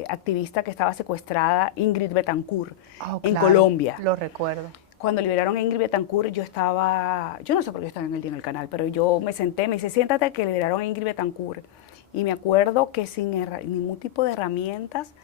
activista que estaba secuestrada, Ingrid Betancourt, en Colombia. Lo recuerdo. Cuando liberaron a Ingrid Betancourt, yo no sé por qué estaba en el día en el canal, pero yo me senté, me dice, siéntate que liberaron a Ingrid Betancourt. Y me acuerdo que sin ningún tipo de herramientas,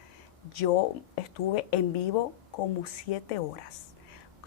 yo estuve en vivo como 7 horas,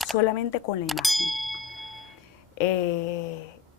solamente con la imagen.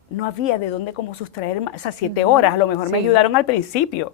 No había de dónde como sustraer, o sea, 7 horas, a lo mejor me ayudaron al principio.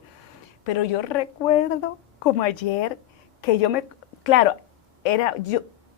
Pero yo recuerdo como ayer que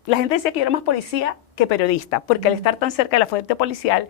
la gente decía que yo era más policía que periodista, porque al estar tan cerca de la fuente policial,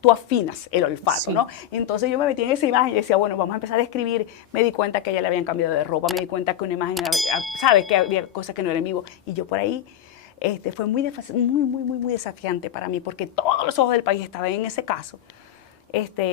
tú afinas el olfato, ¿no? Entonces yo me metí en esa imagen y decía, bueno, vamos a empezar a escribir. Me di cuenta que a ella le habían cambiado de ropa, me di cuenta que una imagen, sabes, que había cosas que no eran en vivo. Y yo por ahí, fue muy desafiante para mí, porque todos los ojos del país estaban en ese caso.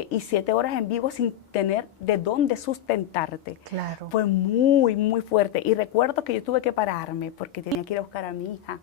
Y 7 horas en vivo sin tener de dónde sustentarte. Claro. Fue muy fuerte. Y recuerdo que yo tuve que pararme porque tenía que ir a buscar a mi hija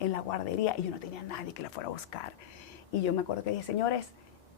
en la guardería y yo no tenía nadie que la fuera a buscar. Y yo me acuerdo que dije, señores,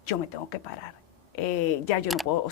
yo me tengo que parar. Ya yo no puedo,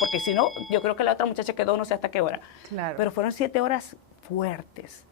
porque si no, yo creo que la otra muchacha quedó no sé hasta qué hora. Claro. Pero fueron 7 horas fuertes.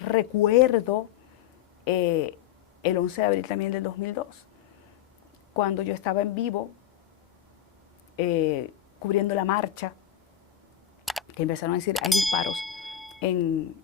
Recuerdo el 11 de abril también del 2002, cuando yo estaba en vivo cubriendo la marcha, que empezaron a decir, hay disparos en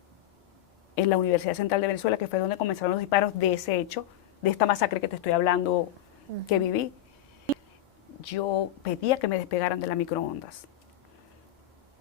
la Universidad Central de Venezuela, que fue donde comenzaron los disparos de ese hecho, de esta masacre que te estoy hablando, que viví. Yo pedía que me despegaran de las microondas.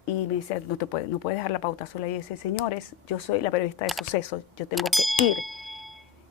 Y me decía, no puedes dejar la pauta sola. Y dice, señores, yo soy la periodista de sucesos, yo tengo que ir.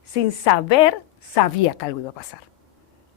Sin saber, sabía que algo iba a pasar.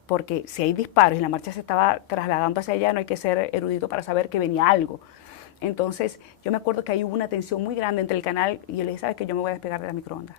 Porque si hay disparos y la marcha se estaba trasladando hacia allá, no hay que ser erudito para saber que venía algo. Entonces, yo me acuerdo que ahí hubo una tensión muy grande entre el canal y yo le dije, ¿sabes qué? Yo me voy a despegar de la microondas.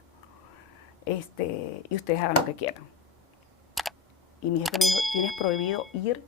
Y ustedes hagan lo que quieran. Y mi jefe me dijo, tienes prohibido ir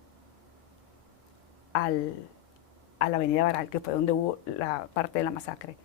a la avenida Baral, que fue donde hubo la parte de la masacre.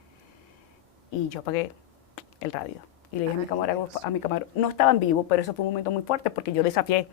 Y yo apagué el radio. Y le dije a mi camarógrafo, no estaba en vivo, pero eso fue un momento muy fuerte porque yo desafié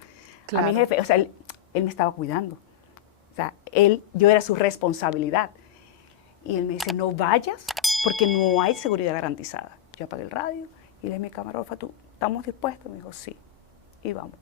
a mi jefe. O sea, él me estaba cuidando. O sea, yo era su responsabilidad. Y él me dice, no vayas porque no hay seguridad garantizada. Yo apagué el radio y le dije a mi camarógrafo, ¿estamos dispuestos? Me dijo, sí. Y vamos.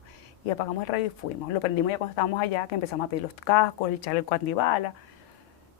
Y apagamos el radio y fuimos. Lo prendimos ya cuando estábamos allá, que empezamos a pedir los cascos, el chaleco antibala,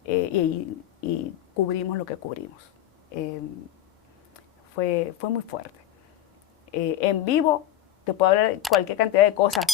y cubrimos lo que cubrimos. Fue muy fuerte. En vivo te puedo hablar de cualquier cantidad de cosas.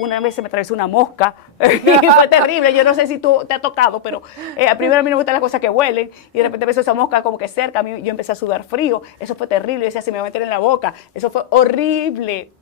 Una vez se me atravesó una mosca y fue terrible. Yo no sé si tú te ha tocado, pero primero a mí no me gustan las cosas que huelen y de repente empezó esa mosca como que cerca. Yo empecé a sudar frío. Eso fue terrible. Yo decía, se me va a meter en la boca. Eso fue horrible.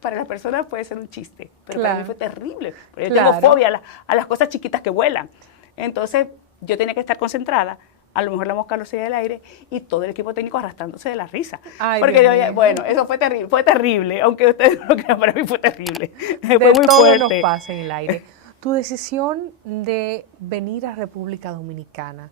Para las personas puede ser un chiste, pero para mí fue terrible. Porque yo tengo fobia a las cosas chiquitas que vuelan. Entonces yo tenía que estar concentrada. A lo mejor la mosca lo seguía del aire y todo el equipo técnico arrastrándose de la risa. Ay, porque eso fue terrible, aunque ustedes no lo crean, para mí fue terrible. Fue muy todo fuerte. nos pasa en el aire. Tu decisión de venir a República Dominicana,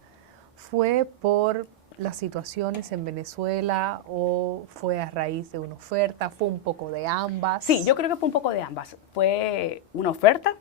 ¿fue por las situaciones en Venezuela o fue a raíz de una oferta? ¿Fue un poco de ambas? Sí, yo creo que fue un poco de ambas. Fue una oferta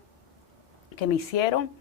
que me hicieron.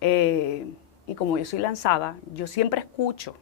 Y como yo soy lanzada, yo siempre escucho.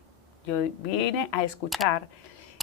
Yo vine a escuchar.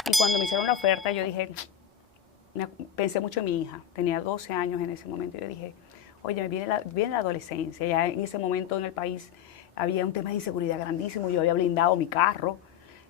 Y cuando me hicieron la oferta, yo dije, pensé mucho en mi hija. Tenía 12 años en ese momento. Y yo dije, oye, viene la adolescencia. Ya en ese momento en el país había un tema de inseguridad grandísimo. Yo había blindado mi carro.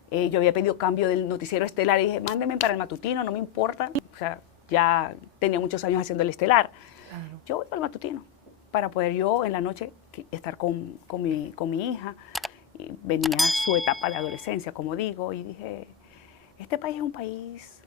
Yo había pedido cambio del noticiero estelar. Y dije, mándenme para el matutino, no me importa. O sea, ya tenía muchos años haciendo el estelar. Claro. Yo voy al matutino para poder yo en la noche estar con mi hija. Y venía su etapa de adolescencia, como digo, y dije, este país es un país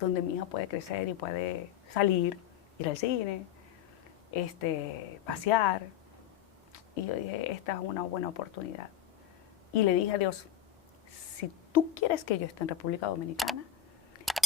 donde mi hija puede crecer y puede salir, ir al cine, pasear. Y yo dije, esta es una buena oportunidad. Y le dije a Dios, si tú quieres que yo esté en República Dominicana,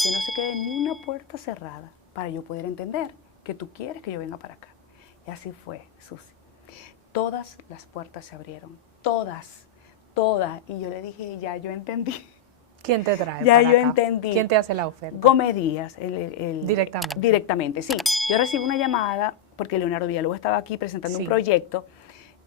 que no se quede ni una puerta cerrada para yo poder entender que tú quieres que yo venga para acá. Y así fue, Susi. Todas las puertas se abrieron, todas. Y yo le dije, ya yo entendí. ¿Quién te trae Ya para yo acá? entendí. ¿Quién te hace la oferta? Gómez Díaz. Directamente. Directamente, sí. Yo recibí una llamada porque Leonardo Villalobos estaba aquí presentando Sí. un proyecto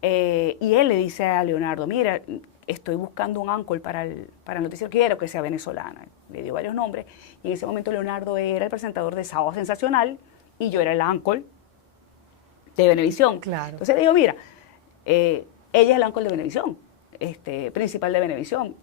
y él le dice a Leonardo, mira, estoy buscando un áncor para el noticiero, quiero que sea venezolana. Le dio varios nombres y en ese momento Leonardo era el presentador de Sábado Sensacional y yo era el áncor de Venevisión. Claro. Entonces le digo, mira, ella es el áncor de Venevisión, principal de Venevisión.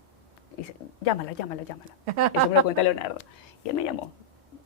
Y dice, llámala. Eso me lo cuenta Leonardo. Y él me llamó.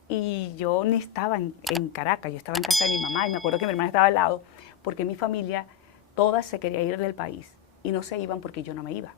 Y yo ni estaba en Caracas, yo estaba en casa de mi mamá y me acuerdo que mi hermana estaba al lado porque mi familia, todas se quería ir del país y no se iban porque yo no me iba.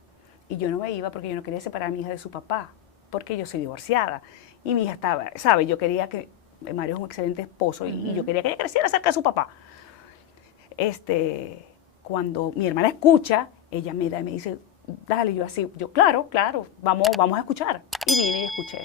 Y yo no me iba porque yo no quería separar a mi hija de su papá, porque yo soy divorciada. Y mi hija estaba, ¿sabes? Yo quería que, Mario es un excelente esposo y yo quería que ella creciera cerca de su papá. Cuando mi hermana escucha, ella me da y me dice, dale, yo claro, vamos a escuchar. Y vine y escuché.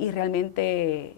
Y realmente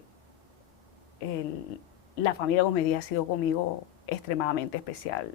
la familia Gómez Díaz ha sido conmigo extremadamente especial.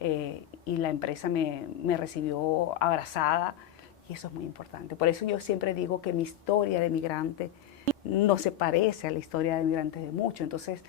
Y la empresa me recibió abrazada y eso es muy importante. Por eso yo siempre digo que mi historia de migrante no se parece a la historia de migrantes de muchos. Entonces,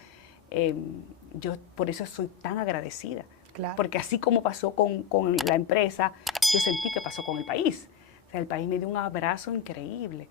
yo por eso soy tan agradecida. Claro. Porque así como pasó con la empresa, yo sentí que pasó con el país. O sea, el país me dio un abrazo increíble.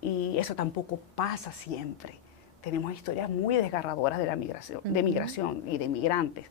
Y eso tampoco pasa siempre. Tenemos historias muy desgarradoras de la migración, de migración y de migrantes.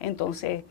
Entonces,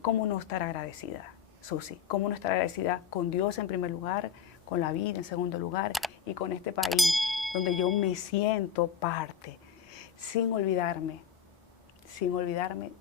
¿cómo no estar agradecida, Susi? ¿Cómo no estar agradecida con Dios en primer lugar, con la vida en segundo lugar y con este país donde yo me siento parte, sin olvidarme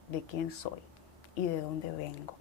de quién soy y de dónde vengo?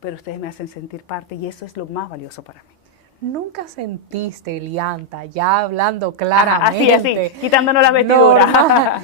Pero ustedes me hacen sentir parte y eso es lo más valioso para mí. ¿Nunca sentiste, Elianta, ya hablando claramente? Así, quitándonos la vestidura.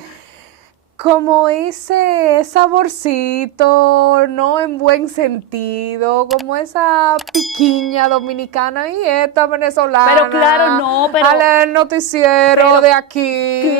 Como ese saborcito, no en buen sentido, como esa piquiña dominicana y esta venezolana. Pero claro, no, pero... al noticiero de aquí.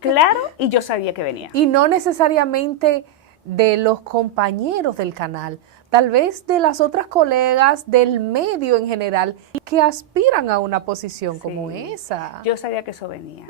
Claro, y yo sabía que venía. Y no necesariamente de los compañeros del canal, tal vez de las otras colegas del medio en general que aspiran a una posición como esa. Yo sabía que eso venía,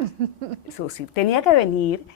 Susi. Tenía que venir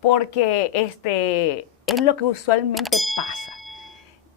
porque es lo que usualmente pasa.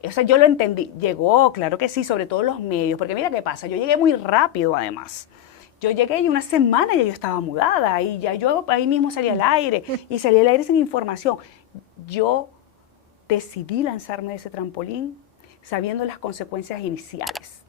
O sea, yo lo entendí. Llegó, claro que sí, sobre todo los medios, porque mira qué pasa, yo llegué muy rápido además. Yo llegué y una semana ya yo estaba mudada y ya yo ahí mismo salía al aire y salía al aire sin información. Yo decidí lanzarme de ese trampolín sabiendo las consecuencias iniciales,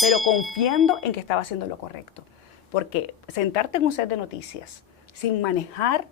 pero confiando en que estaba haciendo lo correcto. Porque sentarte en un set de noticias sin manejar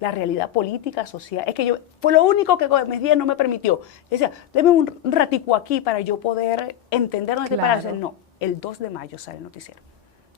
la realidad política, social, es que fue lo único que Gómez Díaz no me permitió. Decía, deme un ratico aquí para yo poder entender dónde estoy parada. No, el 2 de mayo sale el noticiero.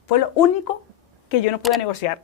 Fue lo único que yo no pude negociar.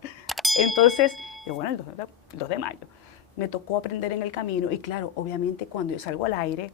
Entonces, bueno, el 2 de mayo. Me tocó aprender en el camino y claro, obviamente cuando yo salgo al aire,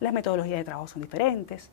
las metodologías de trabajo son diferentes,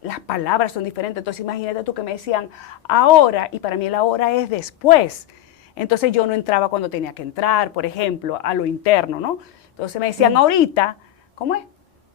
las palabras son diferentes. Entonces imagínate tú que me decían ahora y para mí el ahora es después. Entonces yo no entraba cuando tenía que entrar, por ejemplo, a lo interno, ¿no? Entonces me decían ahorita, ¿cómo es?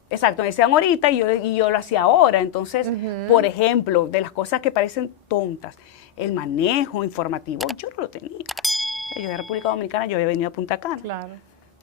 Exacto, me decían ahorita y yo lo hacía ahora. Entonces, por ejemplo, de las cosas que parecen tontas, el manejo informativo, yo no lo tenía. O sea, yo de República Dominicana, yo había venido a Punta Cana. Claro.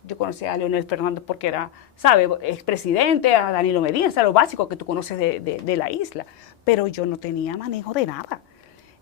Yo conocí a Leonel Fernández porque era, ¿sabe?, expresidente, a Danilo Medina, o sea, lo básico que tú conoces de la isla. Pero yo no tenía manejo de nada.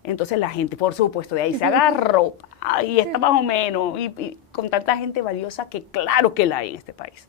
Entonces la gente, por supuesto, de ahí se agarró, y está más o menos, y con tanta gente valiosa que claro que la hay en este país.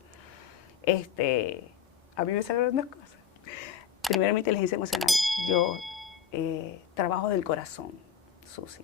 A mí me salieron dos cosas. Primero, mi inteligencia emocional. Yo trabajo del corazón, Susi.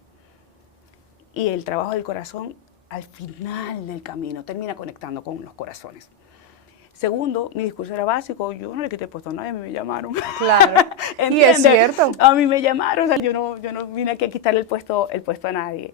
Y el trabajo del corazón, al final del camino, termina conectando con los corazones. Segundo, mi discurso era básico, yo no le quité el puesto a nadie, a mí me llamaron. Claro, y es cierto. A mí me llamaron, o sea, yo no vine aquí a quitarle el puesto a nadie.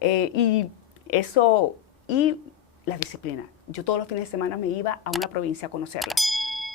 Y eso, y la disciplina. yo todos los fines de semana me iba a una provincia a conocerla.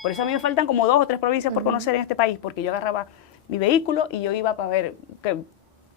Por eso a mí me faltan como 2 o 3 provincias por conocer en este país, porque yo agarraba mi vehículo y yo iba para ver que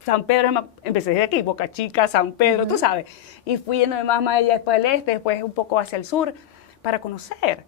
San Pedro, empecé desde aquí, Boca Chica, San Pedro, tú sabes, y fui yendo más allá, después del este, después un poco hacia el sur, para conocer,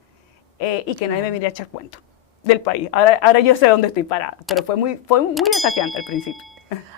y que nadie me viniera a echar cuento del país. Ahora yo sé dónde estoy parada, pero fue muy desafiante al principio.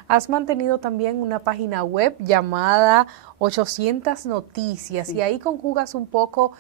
Has mantenido también una página web llamada 800 Noticias, y ahí conjugas un poco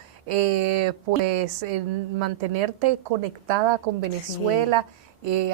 mantenerte conectada con Venezuela,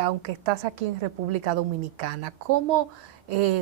aunque estás aquí en República Dominicana. ¿Cómo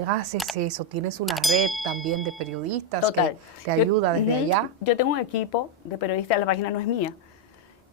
haces eso? ¿Tienes una red también de periodistas que te ayuda desde allá? Yo tengo un equipo de periodistas, la página no es mía.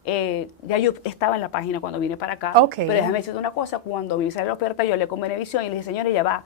Ya yo estaba en la página cuando vine para acá, pero déjame decirte una cosa, cuando me salió la oferta, yo hablé con Venevisión y le dije, señores, ya va,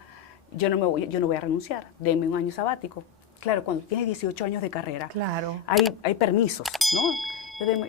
yo no voy a renunciar, denme un año sabático. Claro, cuando tienes 18 años de carrera, hay permisos, ¿no?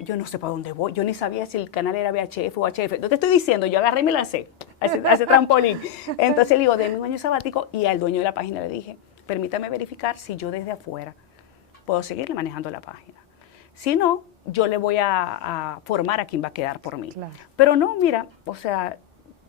Yo no sé para dónde voy, yo ni sabía si el canal era VHF o HF. No te estoy diciendo, yo agarré y me lancé a ese trampolín. Entonces le digo, denme un año sabático, y al dueño de la página le dije, permítame verificar si yo desde afuera puedo seguirle manejando la página. Si no, yo le voy a formar a quien va a quedar por mí. Claro. Pero no, mira, o sea,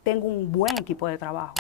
tengo un buen equipo de trabajo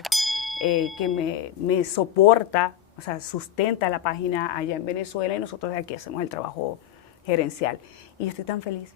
que me soporta, o sea, sustenta la página allá en Venezuela, y nosotros aquí hacemos el trabajo gerencial. Y estoy tan feliz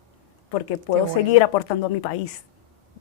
porque puedo seguir aportando a mi país.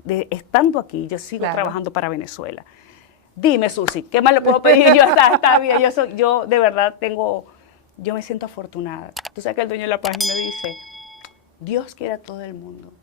Estando aquí, yo sigo trabajando para Venezuela. Dime, Susi, ¿qué más le puedo pedir yo a esta vida? Yo de verdad yo me siento afortunada. Tú sabes que el dueño de la página dice, Dios quiere a todo el mundo,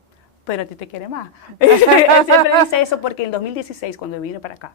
pero a ti te quiere más. Él siempre dice eso porque en 2016, cuando vine para acá,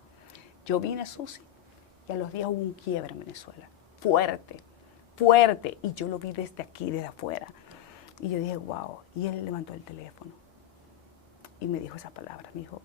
yo vine a Susi y a los días hubo un quiebre en Venezuela. Fuerte, fuerte. Y yo lo vi desde aquí, desde afuera. Y yo dije, wow. Y él levantó el teléfono y me dijo esas palabras. Me dijo,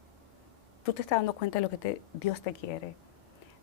¿tú te estás dando cuenta de lo que Dios te quiere?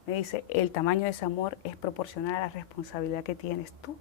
Me dice, el tamaño de ese amor es proporcional a la responsabilidad que tienes tú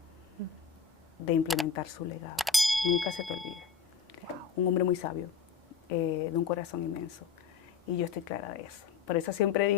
de implementar su legado. Nunca se te olvide. Wow. Un hombre muy sabio, de un corazón inmenso. Y yo estoy clara de eso. Por eso siempre le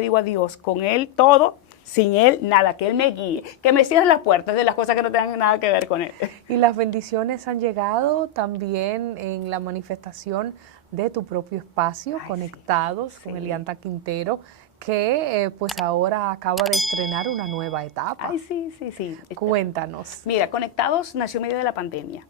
digo a Dios, con Él todo, sin Él nada, que Él me guíe, que me cierre las puertas de las cosas que no tengan nada que ver con Él. Y las bendiciones han llegado también en la manifestación de tu propio espacio, Conectados, con Elianta Quintero, que pues ahora acaba de estrenar una nueva etapa. Ay, sí. Cuéntanos. Mira, Conectados nació en medio de la pandemia.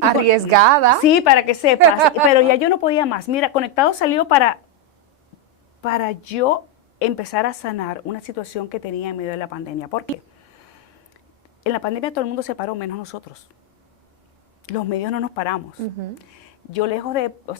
Arriesgada. Sí, para que sepas, pero ya yo no podía más. Mira, Conectados salió para yo empezar a sanar una situación que tenía en medio de la pandemia. ¿Por qué? En la pandemia todo el mundo se paró, menos nosotros. Los medios no nos paramos.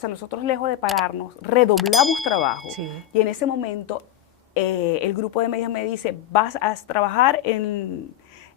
Nosotros lejos de pararnos, redoblamos trabajo. Sí. Y en ese momento el grupo de medios me dice, vas a trabajar en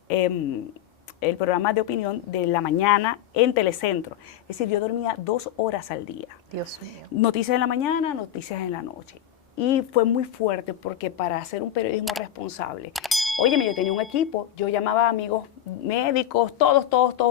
el programa de opinión de la mañana en Telecentro. Es decir, yo dormía 2 horas al día. Dios mío. Noticias en la mañana, noticias en la noche. Y fue muy fuerte porque para hacer un periodismo responsable, óyeme, yo tenía un equipo, yo llamaba a amigos médicos, todos,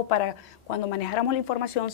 para cuando manejáramos la información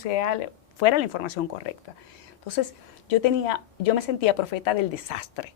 fuera la información correcta. Entonces, yo me sentía profeta del desastre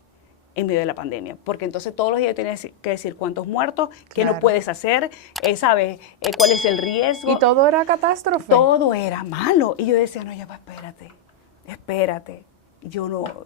en medio de la pandemia, porque entonces todos los días tenía que decir cuántos muertos, qué no puedes hacer, ¿sabes? ¿Cuál es el riesgo? Y todo era catástrofe. Todo era malo. Y yo decía, no, ya va, espérate.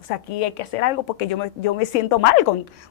Aquí hay que hacer algo porque yo me siento mal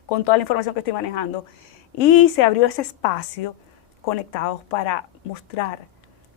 con toda la información que estoy manejando. Y se abrió ese espacio Conectados para mostrar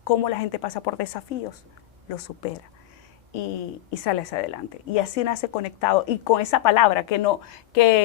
cómo la gente pasa por desafíos, los supera y sale hacia adelante. Y así nace Conectado. Y con esa palabra que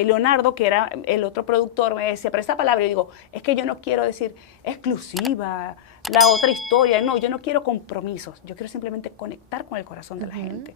Leonardo, que era el otro productor, me decía, pero esa palabra, yo digo, es que yo no quiero decir exclusiva, la otra historia, no, yo no quiero compromisos, yo quiero simplemente conectar con el corazón de la gente.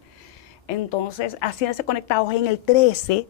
Entonces, así nace Conectados en el 13,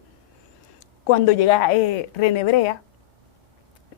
cuando llega René Brea,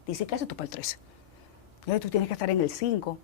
dice, ¿qué haces tú para el 13? Tú tienes que estar en el 5.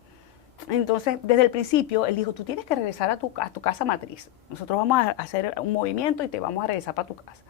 Entonces, desde el principio, él dijo, tú tienes que regresar a tu casa matriz. Nosotros vamos a hacer un movimiento y te vamos a regresar para tu casa.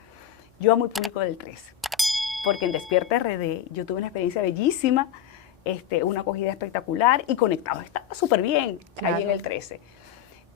Yo amo el público del 13, porque en Despierta RD yo tuve una experiencia bellísima, una acogida espectacular, y Conectados estaba súper bien ahí en el 13.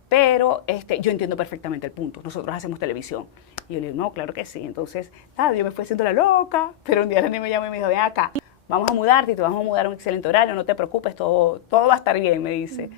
Pero yo entiendo perfectamente el punto. Nosotros hacemos televisión. Y yo le digo, no, claro que sí. Entonces, yo me fui haciendo la loca, pero un día René me llamó y me dijo, ven acá, vamos a mudarte y te vamos a mudar a un excelente horario, no te preocupes, todo va a estar bien, me dice.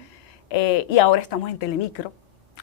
Y ahora estamos en Telemicro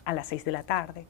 a las 6 de la tarde.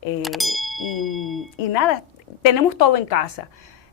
Y nada, tenemos todo en casa.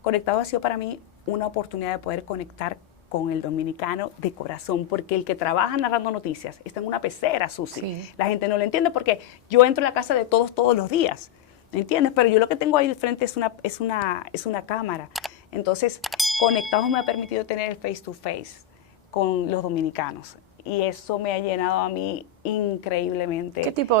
Conectado ha sido para mí una oportunidad de poder conectar con el dominicano de corazón, porque el que trabaja narrando noticias está en una pecera, Susi. Sí. La gente no lo entiende porque yo entro en la casa de todos los días, ¿me entiendes? Pero yo lo que tengo ahí de frente es una cámara. Entonces, Conectados me ha permitido tener el face to face con los dominicanos. Y eso me ha llenado a mí increíblemente. ¿Qué tipo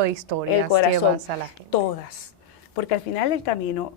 de historias el corazón? llevas a la gente? Todas. Porque al final del camino,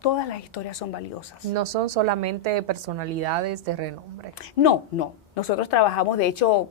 todas las historias son valiosas. No son solamente personalidades de renombre. No. Nosotros trabajamos, de hecho,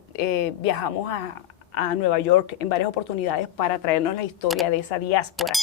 viajamos a Nueva York en varias oportunidades para traernos la historia de esa diáspora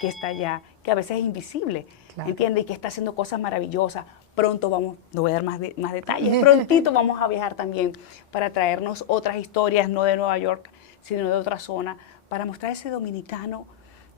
que está allá, que a veces es invisible, Claro. ¿entiendes? Y que está haciendo cosas maravillosas. Pronto vamos, no voy a dar más detalles, prontito vamos a viajar también para traernos otras historias, no de Nueva York, sino de otra zona, para mostrar ese dominicano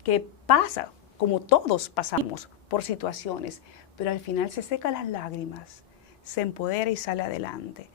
que pasa, como todos pasamos, por situaciones, pero al final se seca las lágrimas, se empodera y sale adelante.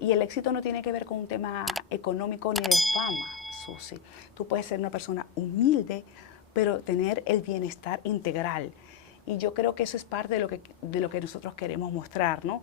Y el éxito no tiene que ver con un tema económico ni de fama, Susi. Tú puedes ser una persona humilde, pero tener el bienestar integral. Y yo creo que eso es parte de lo que nosotros queremos mostrar, ¿no?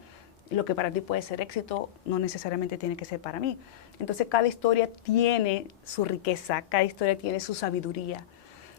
Lo que para ti puede ser éxito no necesariamente tiene que ser para mí. Entonces cada historia tiene su riqueza, cada historia tiene su sabiduría,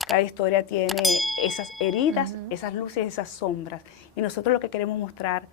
cada historia tiene esas heridas, esas luces, esas sombras. Y nosotros lo que queremos mostrar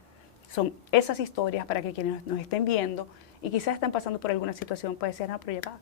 son esas historias para que quienes nos estén viendo y quizás estén pasando por alguna situación, puede ser, pero ya va,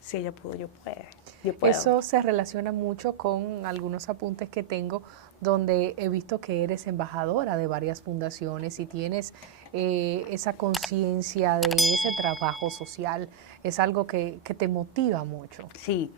si ella pudo, yo puedo. Eso se relaciona mucho con algunos apuntes que tengo donde he visto que eres embajadora de varias fundaciones y tienes esa conciencia de ese trabajo social. Es algo que te motiva mucho. Sí,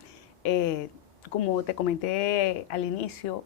como te comenté al inicio,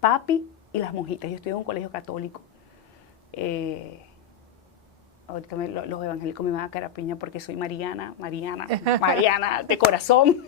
papi y las monjitas. Yo estudié en un colegio católico. Ahorita los evangélicos me van a caer a piña porque soy Mariana de corazón.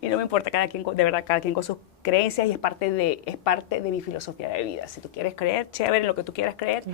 Y no me importa, cada quien con sus creencias, y es parte de mi filosofía de vida. Si tú quieres creer, chévere, lo que tú quieras creer,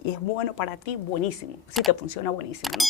y es bueno para ti, buenísimo. Si te funciona, buenísimo, ¿no?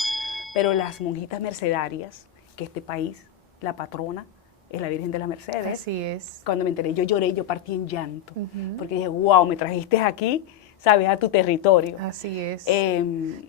Pero las monjitas mercedarias, que este país, la patrona, es la Virgen de las Mercedes. Así es. Cuando me enteré, yo lloré, yo partí en llanto. Porque dije, wow, me trajiste aquí, ¿sabes? A tu territorio. Así es.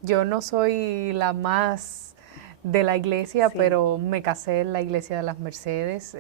Yo no soy la más de la iglesia, pero me casé en la iglesia de las Mercedes.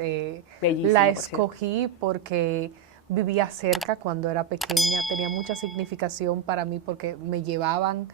Bellísimo, la escogí porque vivía cerca cuando era pequeña. Tenía mucha significación para mí porque me llevaban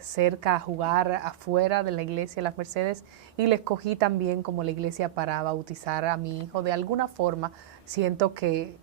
cerca a jugar afuera de la iglesia de las Mercedes, y la escogí también como la iglesia para bautizar a mi hijo. De alguna forma siento que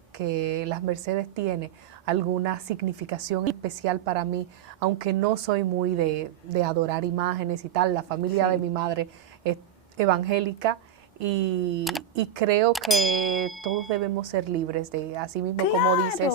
las Mercedes tiene alguna significación especial para mí, aunque no soy muy de adorar imágenes y tal. La familia de mi madre es evangélica y creo que todos debemos ser libres de, así mismo como dices,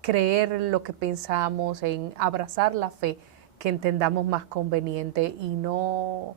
creer lo que pensamos, en abrazar la fe que entendamos más conveniente y no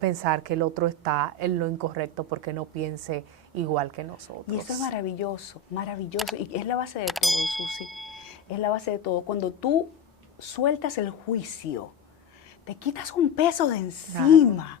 pensar que el otro está en lo incorrecto porque no piense igual que nosotros. Y eso es maravilloso, maravilloso. Y es la base de todo, Susi. Es la base de todo. Cuando tú sueltas el juicio, te quitas un peso de encima.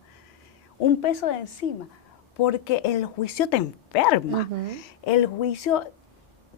Un peso de encima. Porque el juicio te enferma. El juicio,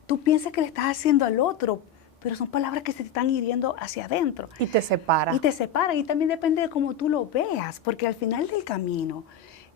tú piensas que le estás haciendo al otro, pero son palabras que se te están hiriendo hacia adentro. Y te separa. Y te separa. Y también depende de cómo tú lo veas. Porque al final del camino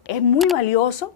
es muy valioso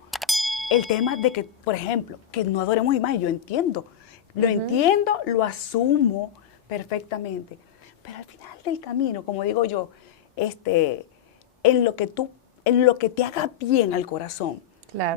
el tema de que, por ejemplo, que no adoremos imágenes. Yo entiendo, lo entiendo, lo asumo perfectamente. Pero al final del camino, como digo yo, en lo que te haga bien al corazón,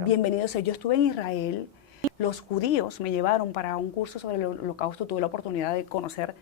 bienvenido sea. Yo estuve en Israel, los judíos me llevaron para un curso sobre el Holocausto, tuve la oportunidad de conocer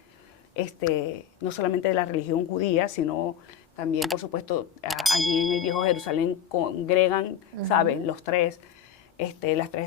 no solamente de la religión judía, sino también, por supuesto, allí en el viejo Jerusalén congregan, ¿sabes?, las tres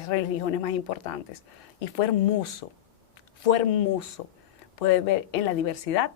religiones más importantes. Y fue hermoso poder ver en la diversidad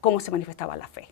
cómo se manifestaba la fe.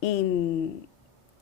Y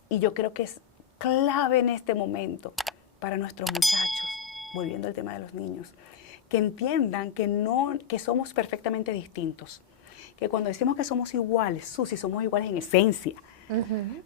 yo creo que es clave en este momento para nuestros muchachos, volviendo al tema de los niños, que entiendan que somos perfectamente distintos. Que cuando decimos que somos iguales, Susi, somos iguales en esencia.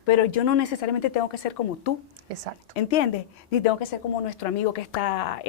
Pero yo no necesariamente tengo que ser como tú. Exacto. ¿Entiendes? Ni tengo que ser como nuestro amigo que está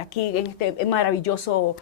aquí en este maravilloso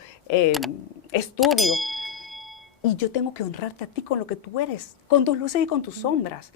estudio. Y yo tengo que honrarte a ti con lo que tú eres, con tus luces y con tus sombras.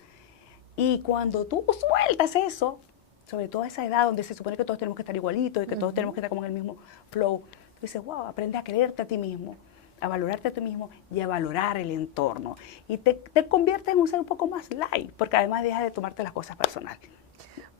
Y cuando tú sueltas eso, sobre todo a esa edad donde se supone que todos tenemos que estar igualitos y que todos tenemos que estar como en el mismo flow, tú dices, wow, aprende a quererte a ti mismo, a valorarte a ti mismo y a valorar el entorno. Y te conviertes en un ser un poco más light, porque además dejas de tomarte las cosas personal.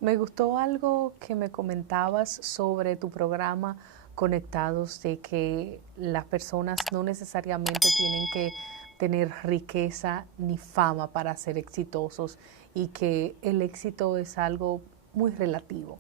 Me gustó algo que me comentabas sobre tu programa Conectados, de que las personas no necesariamente tienen que tener riqueza ni fama para ser exitosos y que el éxito es algo muy relativo.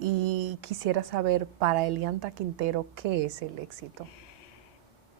Y quisiera saber para Elianta Quintero, ¿qué es el éxito?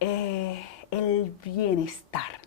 El bienestar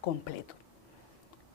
completo.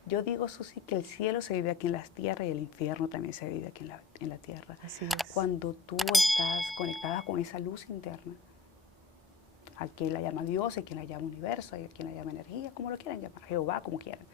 Yo digo, Susi, que el cielo se vive aquí en la tierra y el infierno también se vive aquí en la tierra. Así es. Cuando tú estás conectada con esa luz interna, a quien la llama Dios, a quien la llama universo, a quien la llama energía, como lo quieran llamar, Jehová, como quieran.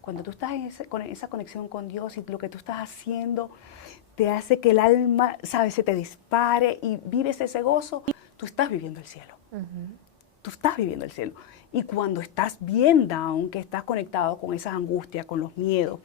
Cuando tú estás en esa conexión con Dios y lo que tú estás haciendo te hace que el alma, ¿sabes?, se te dispare y vives ese gozo, tú estás viviendo el cielo. Tú estás viviendo el cielo. Y cuando estás bien down, que estás conectado con esas angustias, con los miedos,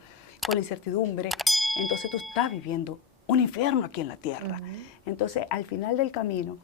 con la incertidumbre, entonces tú estás viviendo un infierno aquí en la tierra. Entonces, al final del camino,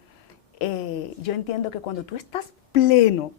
yo entiendo que cuando tú estás pleno,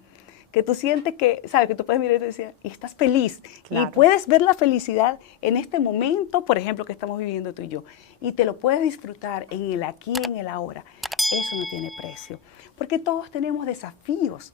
que tú sientes que, ¿sabes?, que tú puedes mirar y decir, y estás feliz. Claro. Y puedes ver la felicidad en este momento, por ejemplo, que estamos viviendo tú y yo. Y te lo puedes disfrutar en el aquí y en el ahora. Eso no tiene precio. Porque todos tenemos desafíos.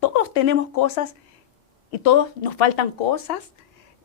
Todos tenemos cosas y todos nos faltan cosas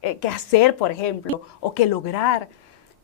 que hacer, por ejemplo, o que lograr.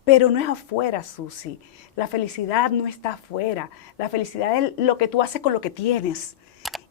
Pero no es afuera, Susi. La felicidad no está afuera. La felicidad es lo que tú haces con lo que tienes.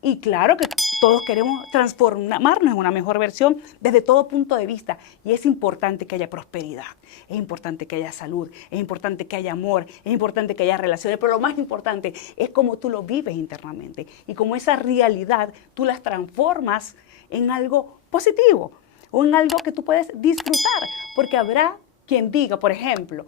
Y claro que todos queremos transformarnos en una mejor versión desde todo punto de vista. Y es importante que haya prosperidad, es importante que haya salud, es importante que haya amor, es importante que haya relaciones. Pero lo más importante es cómo tú lo vives internamente. Y cómo esa realidad tú las transformas en algo positivo o en algo que tú puedes disfrutar. Porque habrá quien diga, por ejemplo,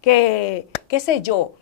que, qué sé yo,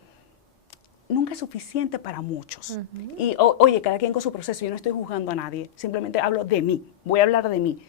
nunca es suficiente para muchos. Y oye, cada quien con su proceso, yo no estoy juzgando a nadie, simplemente hablo de mí, voy a hablar de mí.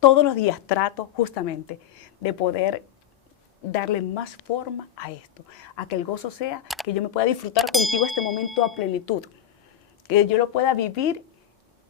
Todos los días trato justamente de poder darle más forma a esto, a que el gozo sea que yo me pueda disfrutar contigo este momento a plenitud, que yo lo pueda vivir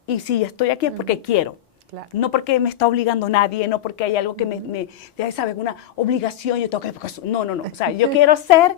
y si estoy aquí es porque quiero. Claro. No porque me está obligando nadie, no porque hay algo que ¿sabes?, una obligación, yo tengo que... No. O sea, yo quiero ser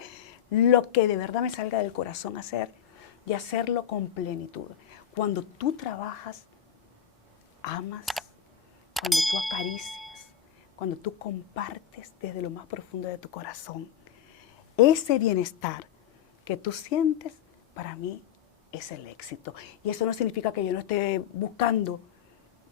lo que de verdad me salga del corazón hacer y hacerlo con plenitud. Cuando tú trabajas, amas, cuando tú acaricias, cuando tú compartes desde lo más profundo de tu corazón, ese bienestar que tú sientes, para mí es el éxito. Y eso no significa que yo no esté buscando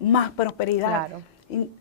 más prosperidad. Claro.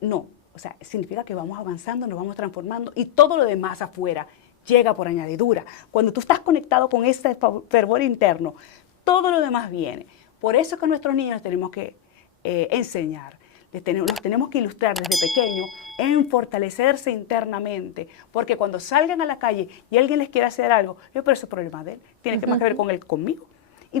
No, o sea, significa que vamos avanzando, nos vamos transformando y todo lo demás afuera llega por añadidura. Cuando tú estás conectado con ese fervor interno, todo lo demás viene. Por eso es que a nuestros niños les tenemos que enseñar, los tenemos que ilustrar desde pequeños en fortalecerse internamente, porque cuando salgan a la calle y alguien les quiere hacer algo, pero ese es problema de él, tiene más que ver con él, conmigo. Y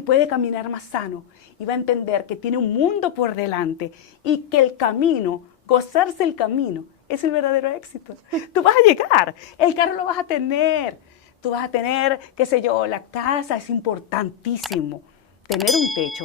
puede caminar más sano y va a entender que tiene un mundo por delante y que el camino, gozarse el camino, es el verdadero éxito. Tú vas a llegar, el carro lo vas a tener, tú vas a tener, qué sé yo, la casa es importantísimo. Tener un techo,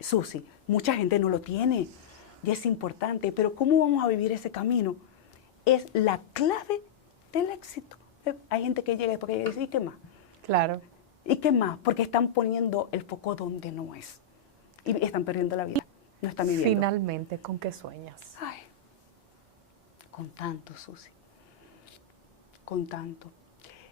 Susi, mucha gente no lo tiene y es importante, pero ¿cómo vamos a vivir ese camino? Es la clave del éxito. Hay gente que llega porque dice, ¿y qué más? Claro. ¿Y qué más? Porque están poniendo el foco donde no es. Y están perdiendo la vida. No están viviendo. Finalmente, ¿con qué sueñas? Ay, con tanto, Susi. Con tanto.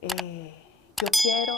Yo quiero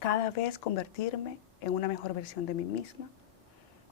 cada vez convertirme en una mejor versión de mí misma,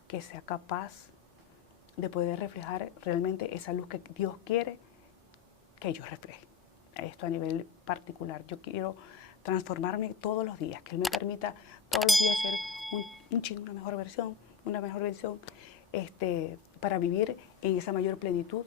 que sea capaz de poder reflejar realmente esa luz que Dios quiere que yo refleje. Esto a nivel particular. Yo quiero transformarme todos los días, que Él me permita todos los días ser una mejor versión, para vivir en esa mayor plenitud.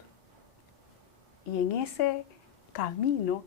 Y en ese camino,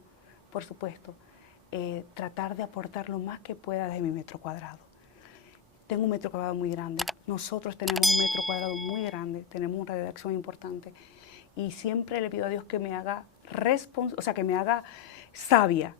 por supuesto, tratar de aportar lo más que pueda de mi metro cuadrado. Tengo un metro cuadrado muy grande, nosotros tenemos un metro cuadrado muy grande, tenemos una redacción importante y siempre le pido a Dios que me haga que me haga sabia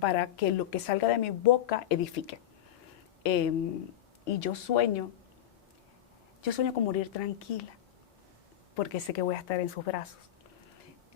para que lo que salga de mi boca edifique. Y yo sueño con morir tranquila, porque sé que voy a estar en sus brazos,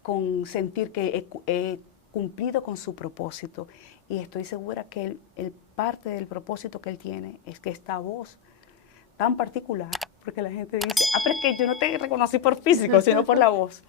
con sentir que he cumplido con su propósito y estoy segura que el parte del propósito que Él tiene es que esta voz tan particular, porque la gente dice, pero es que yo no te reconocí por físico, sino por la voz,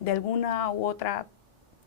de alguna u otra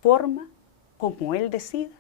forma, como Él decida,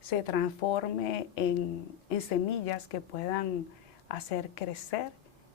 se transforme en semillas que puedan hacer crecer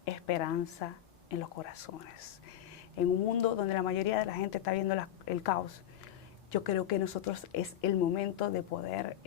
esperanza en los corazones. En un mundo donde la mayoría de la gente está viendo el caos, yo creo que nosotros es el momento de poder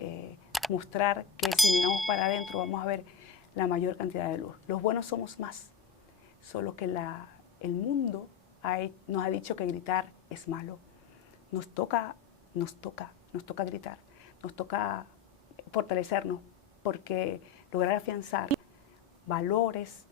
mostrar que si miramos para adentro vamos a ver la mayor cantidad de luz. Los buenos somos más, solo que el mundo nos ha dicho que gritar es malo. Nos toca gritar, nos toca fortalecernos, porque lograr afianzar valores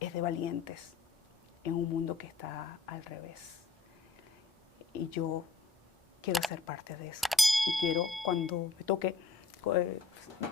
es de valientes en un mundo que está al revés. Y yo quiero ser parte de eso. Y quiero, cuando me toque,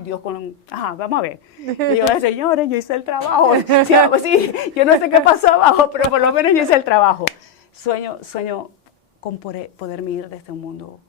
Dios vamos a ver. Y yo, señores, yo hice el trabajo. Sí, yo no sé qué pasó abajo, pero por lo menos yo hice el trabajo. Sueño con poderme ir de este mundo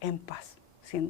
en paz,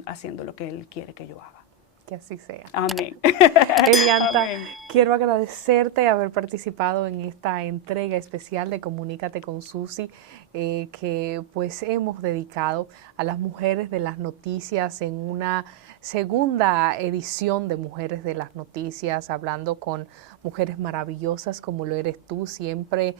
haciendo lo que Él quiere que yo haga. Que así sea. Amén. Elianta, Amén. Quiero agradecerte haber participado en esta entrega especial de Comunícate con Susi, que pues hemos dedicado a las mujeres de las noticias en una segunda edición de Mujeres de las Noticias, hablando con mujeres maravillosas como lo eres tú. Siempre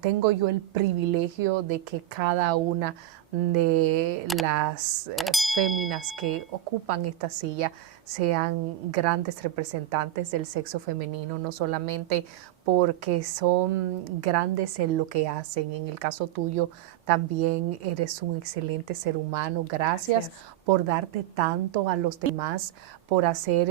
tengo yo el privilegio de que cada una de las féminas que ocupan esta silla sean grandes representantes del sexo femenino, no solamente porque son grandes en lo que hacen. En el caso tuyo también eres un excelente ser humano. Gracias por darte tanto a los demás, por hacer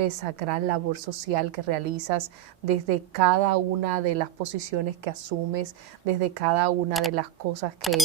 esa gran labor social que realizas desde cada una de las posiciones que asumes, desde cada una de las cosas que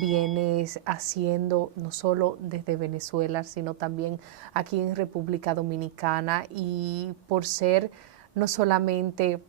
vienes haciendo, no solo desde Venezuela, sino también aquí en República Dominicana, y por ser no solamente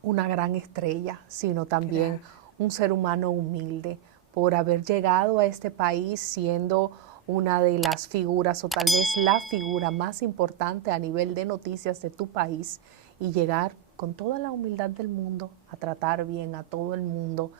una gran estrella, sino también un ser humano humilde, por haber llegado a este país siendo una de las figuras, o tal vez la figura más importante a nivel de noticias de tu país, y llegar con toda la humildad del mundo a tratar bien a todo el mundo,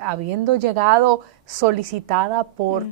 habiendo llegado solicitada por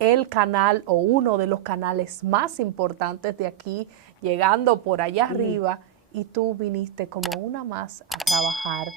el canal o uno de los canales más importantes de aquí, llegando por allá arriba, y tú viniste como una más a trabajar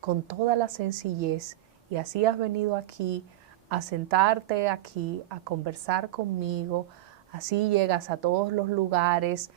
con toda la sencillez, y así has venido aquí a sentarte aquí, a conversar conmigo. Así llegas a todos los lugares,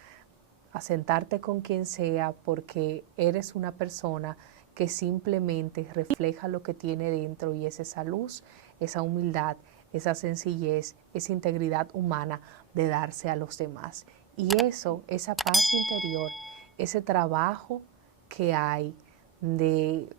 a sentarte con quien sea, porque eres una persona que simplemente refleja lo que tiene dentro, y es esa luz, esa humildad, esa sencillez, esa integridad humana de darse a los demás. Y eso, esa paz interior, ese trabajo que hay de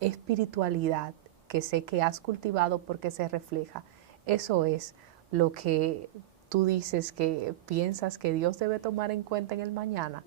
espiritualidad, que sé que has cultivado porque se refleja, eso es lo que tú dices que piensas que Dios debe tomar en cuenta en el mañana.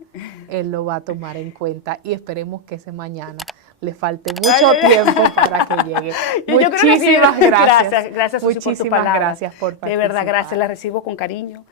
Él lo va a tomar en cuenta, y esperemos que ese mañana le falte mucho tiempo para que llegue. Muchísimas gracias. Gracias por tu palabra. Muchísimas gracias por participar. De verdad, gracias. La recibo con cariño,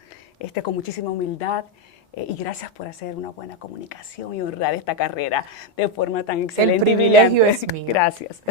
con muchísima humildad. Y gracias por hacer una buena comunicación y honrar esta carrera de forma tan excelente. El privilegio es mío. Gracias.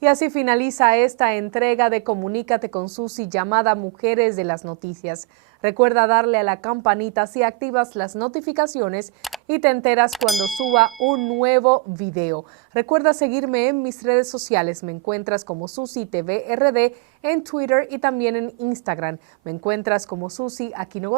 Y así finaliza esta entrega de Comunícate con Susi, llamada Mujeres de las Noticias. Recuerda darle a la campanita si activas las notificaciones y te enteras cuando suba un nuevo video. Recuerda seguirme en mis redes sociales. Me encuentras como Susi TV RD en Twitter y también en Instagram. Me encuentras como Susi Aquino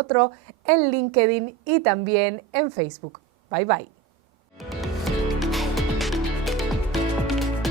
en LinkedIn y también en Facebook. Bye bye.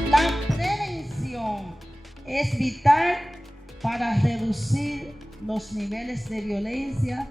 La prevención es vital para reducir los niveles de violencia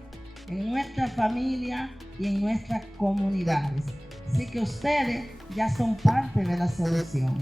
en nuestra familia y en nuestras comunidades. Así que ustedes ya son parte de la solución.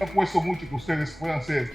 He puesto mucho que ustedes puedan ser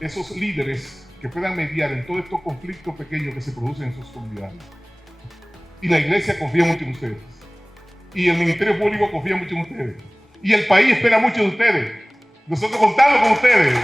esos líderes que puedan mediar en todos estos conflictos pequeños que se producen en sus comunidades. Y la iglesia confía mucho en ustedes. Y el Ministerio Público confía mucho en ustedes. Y el país espera mucho de ustedes. Nosotros contamos con ustedes.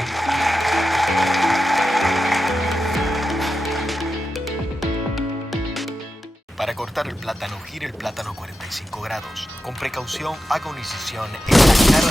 Para cortar el plátano, gire el plátano 45 grados. Con precaución, haga una incisión en la cara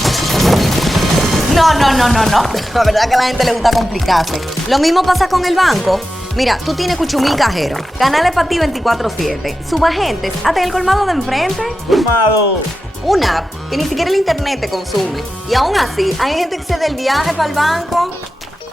de No. La verdad que a la gente le gusta complicarse. Lo mismo pasa con el banco. Mira, tú tienes Cuchumil Cajero, canales para ti 24/7, subagentes, hasta en el colmado de enfrente. ¡Colmado! Una app que ni siquiera el internet te consume. Y aún así, hay gente que se da el viaje para el banco.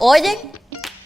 Oye,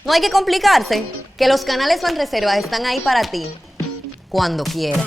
no hay que complicarse, que los canales Banreservas están ahí para ti, cuando quieras.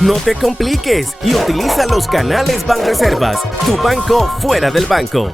No te compliques y utiliza los canales Banreservas, tu banco fuera del banco.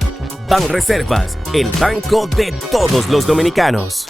Banreservas, el banco de todos los dominicanos.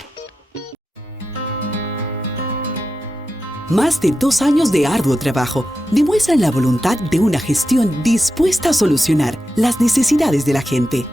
Más de 2 años de arduo trabajo demuestran la voluntad de una gestión dispuesta a solucionar las necesidades de la gente.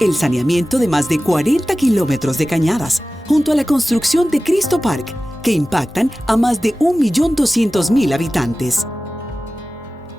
El saneamiento de más de 40 kilómetros de cañadas, junto a la construcción de Cristo Park, que impactan a más de 1.200.000 habitantes.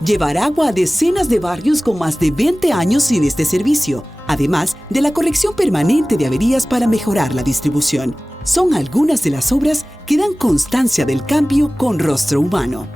Llevar agua a decenas de barrios con más de 20 años sin este servicio, además de la corrección permanente de averías para mejorar la distribución. Son algunas de las obras que dan constancia del cambio con rostro humano.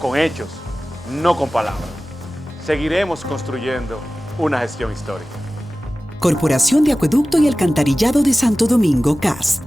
Con hechos, no con palabras. Seguiremos construyendo una gestión histórica. Corporación de Acueducto y Alcantarillado de Santo Domingo, CAS.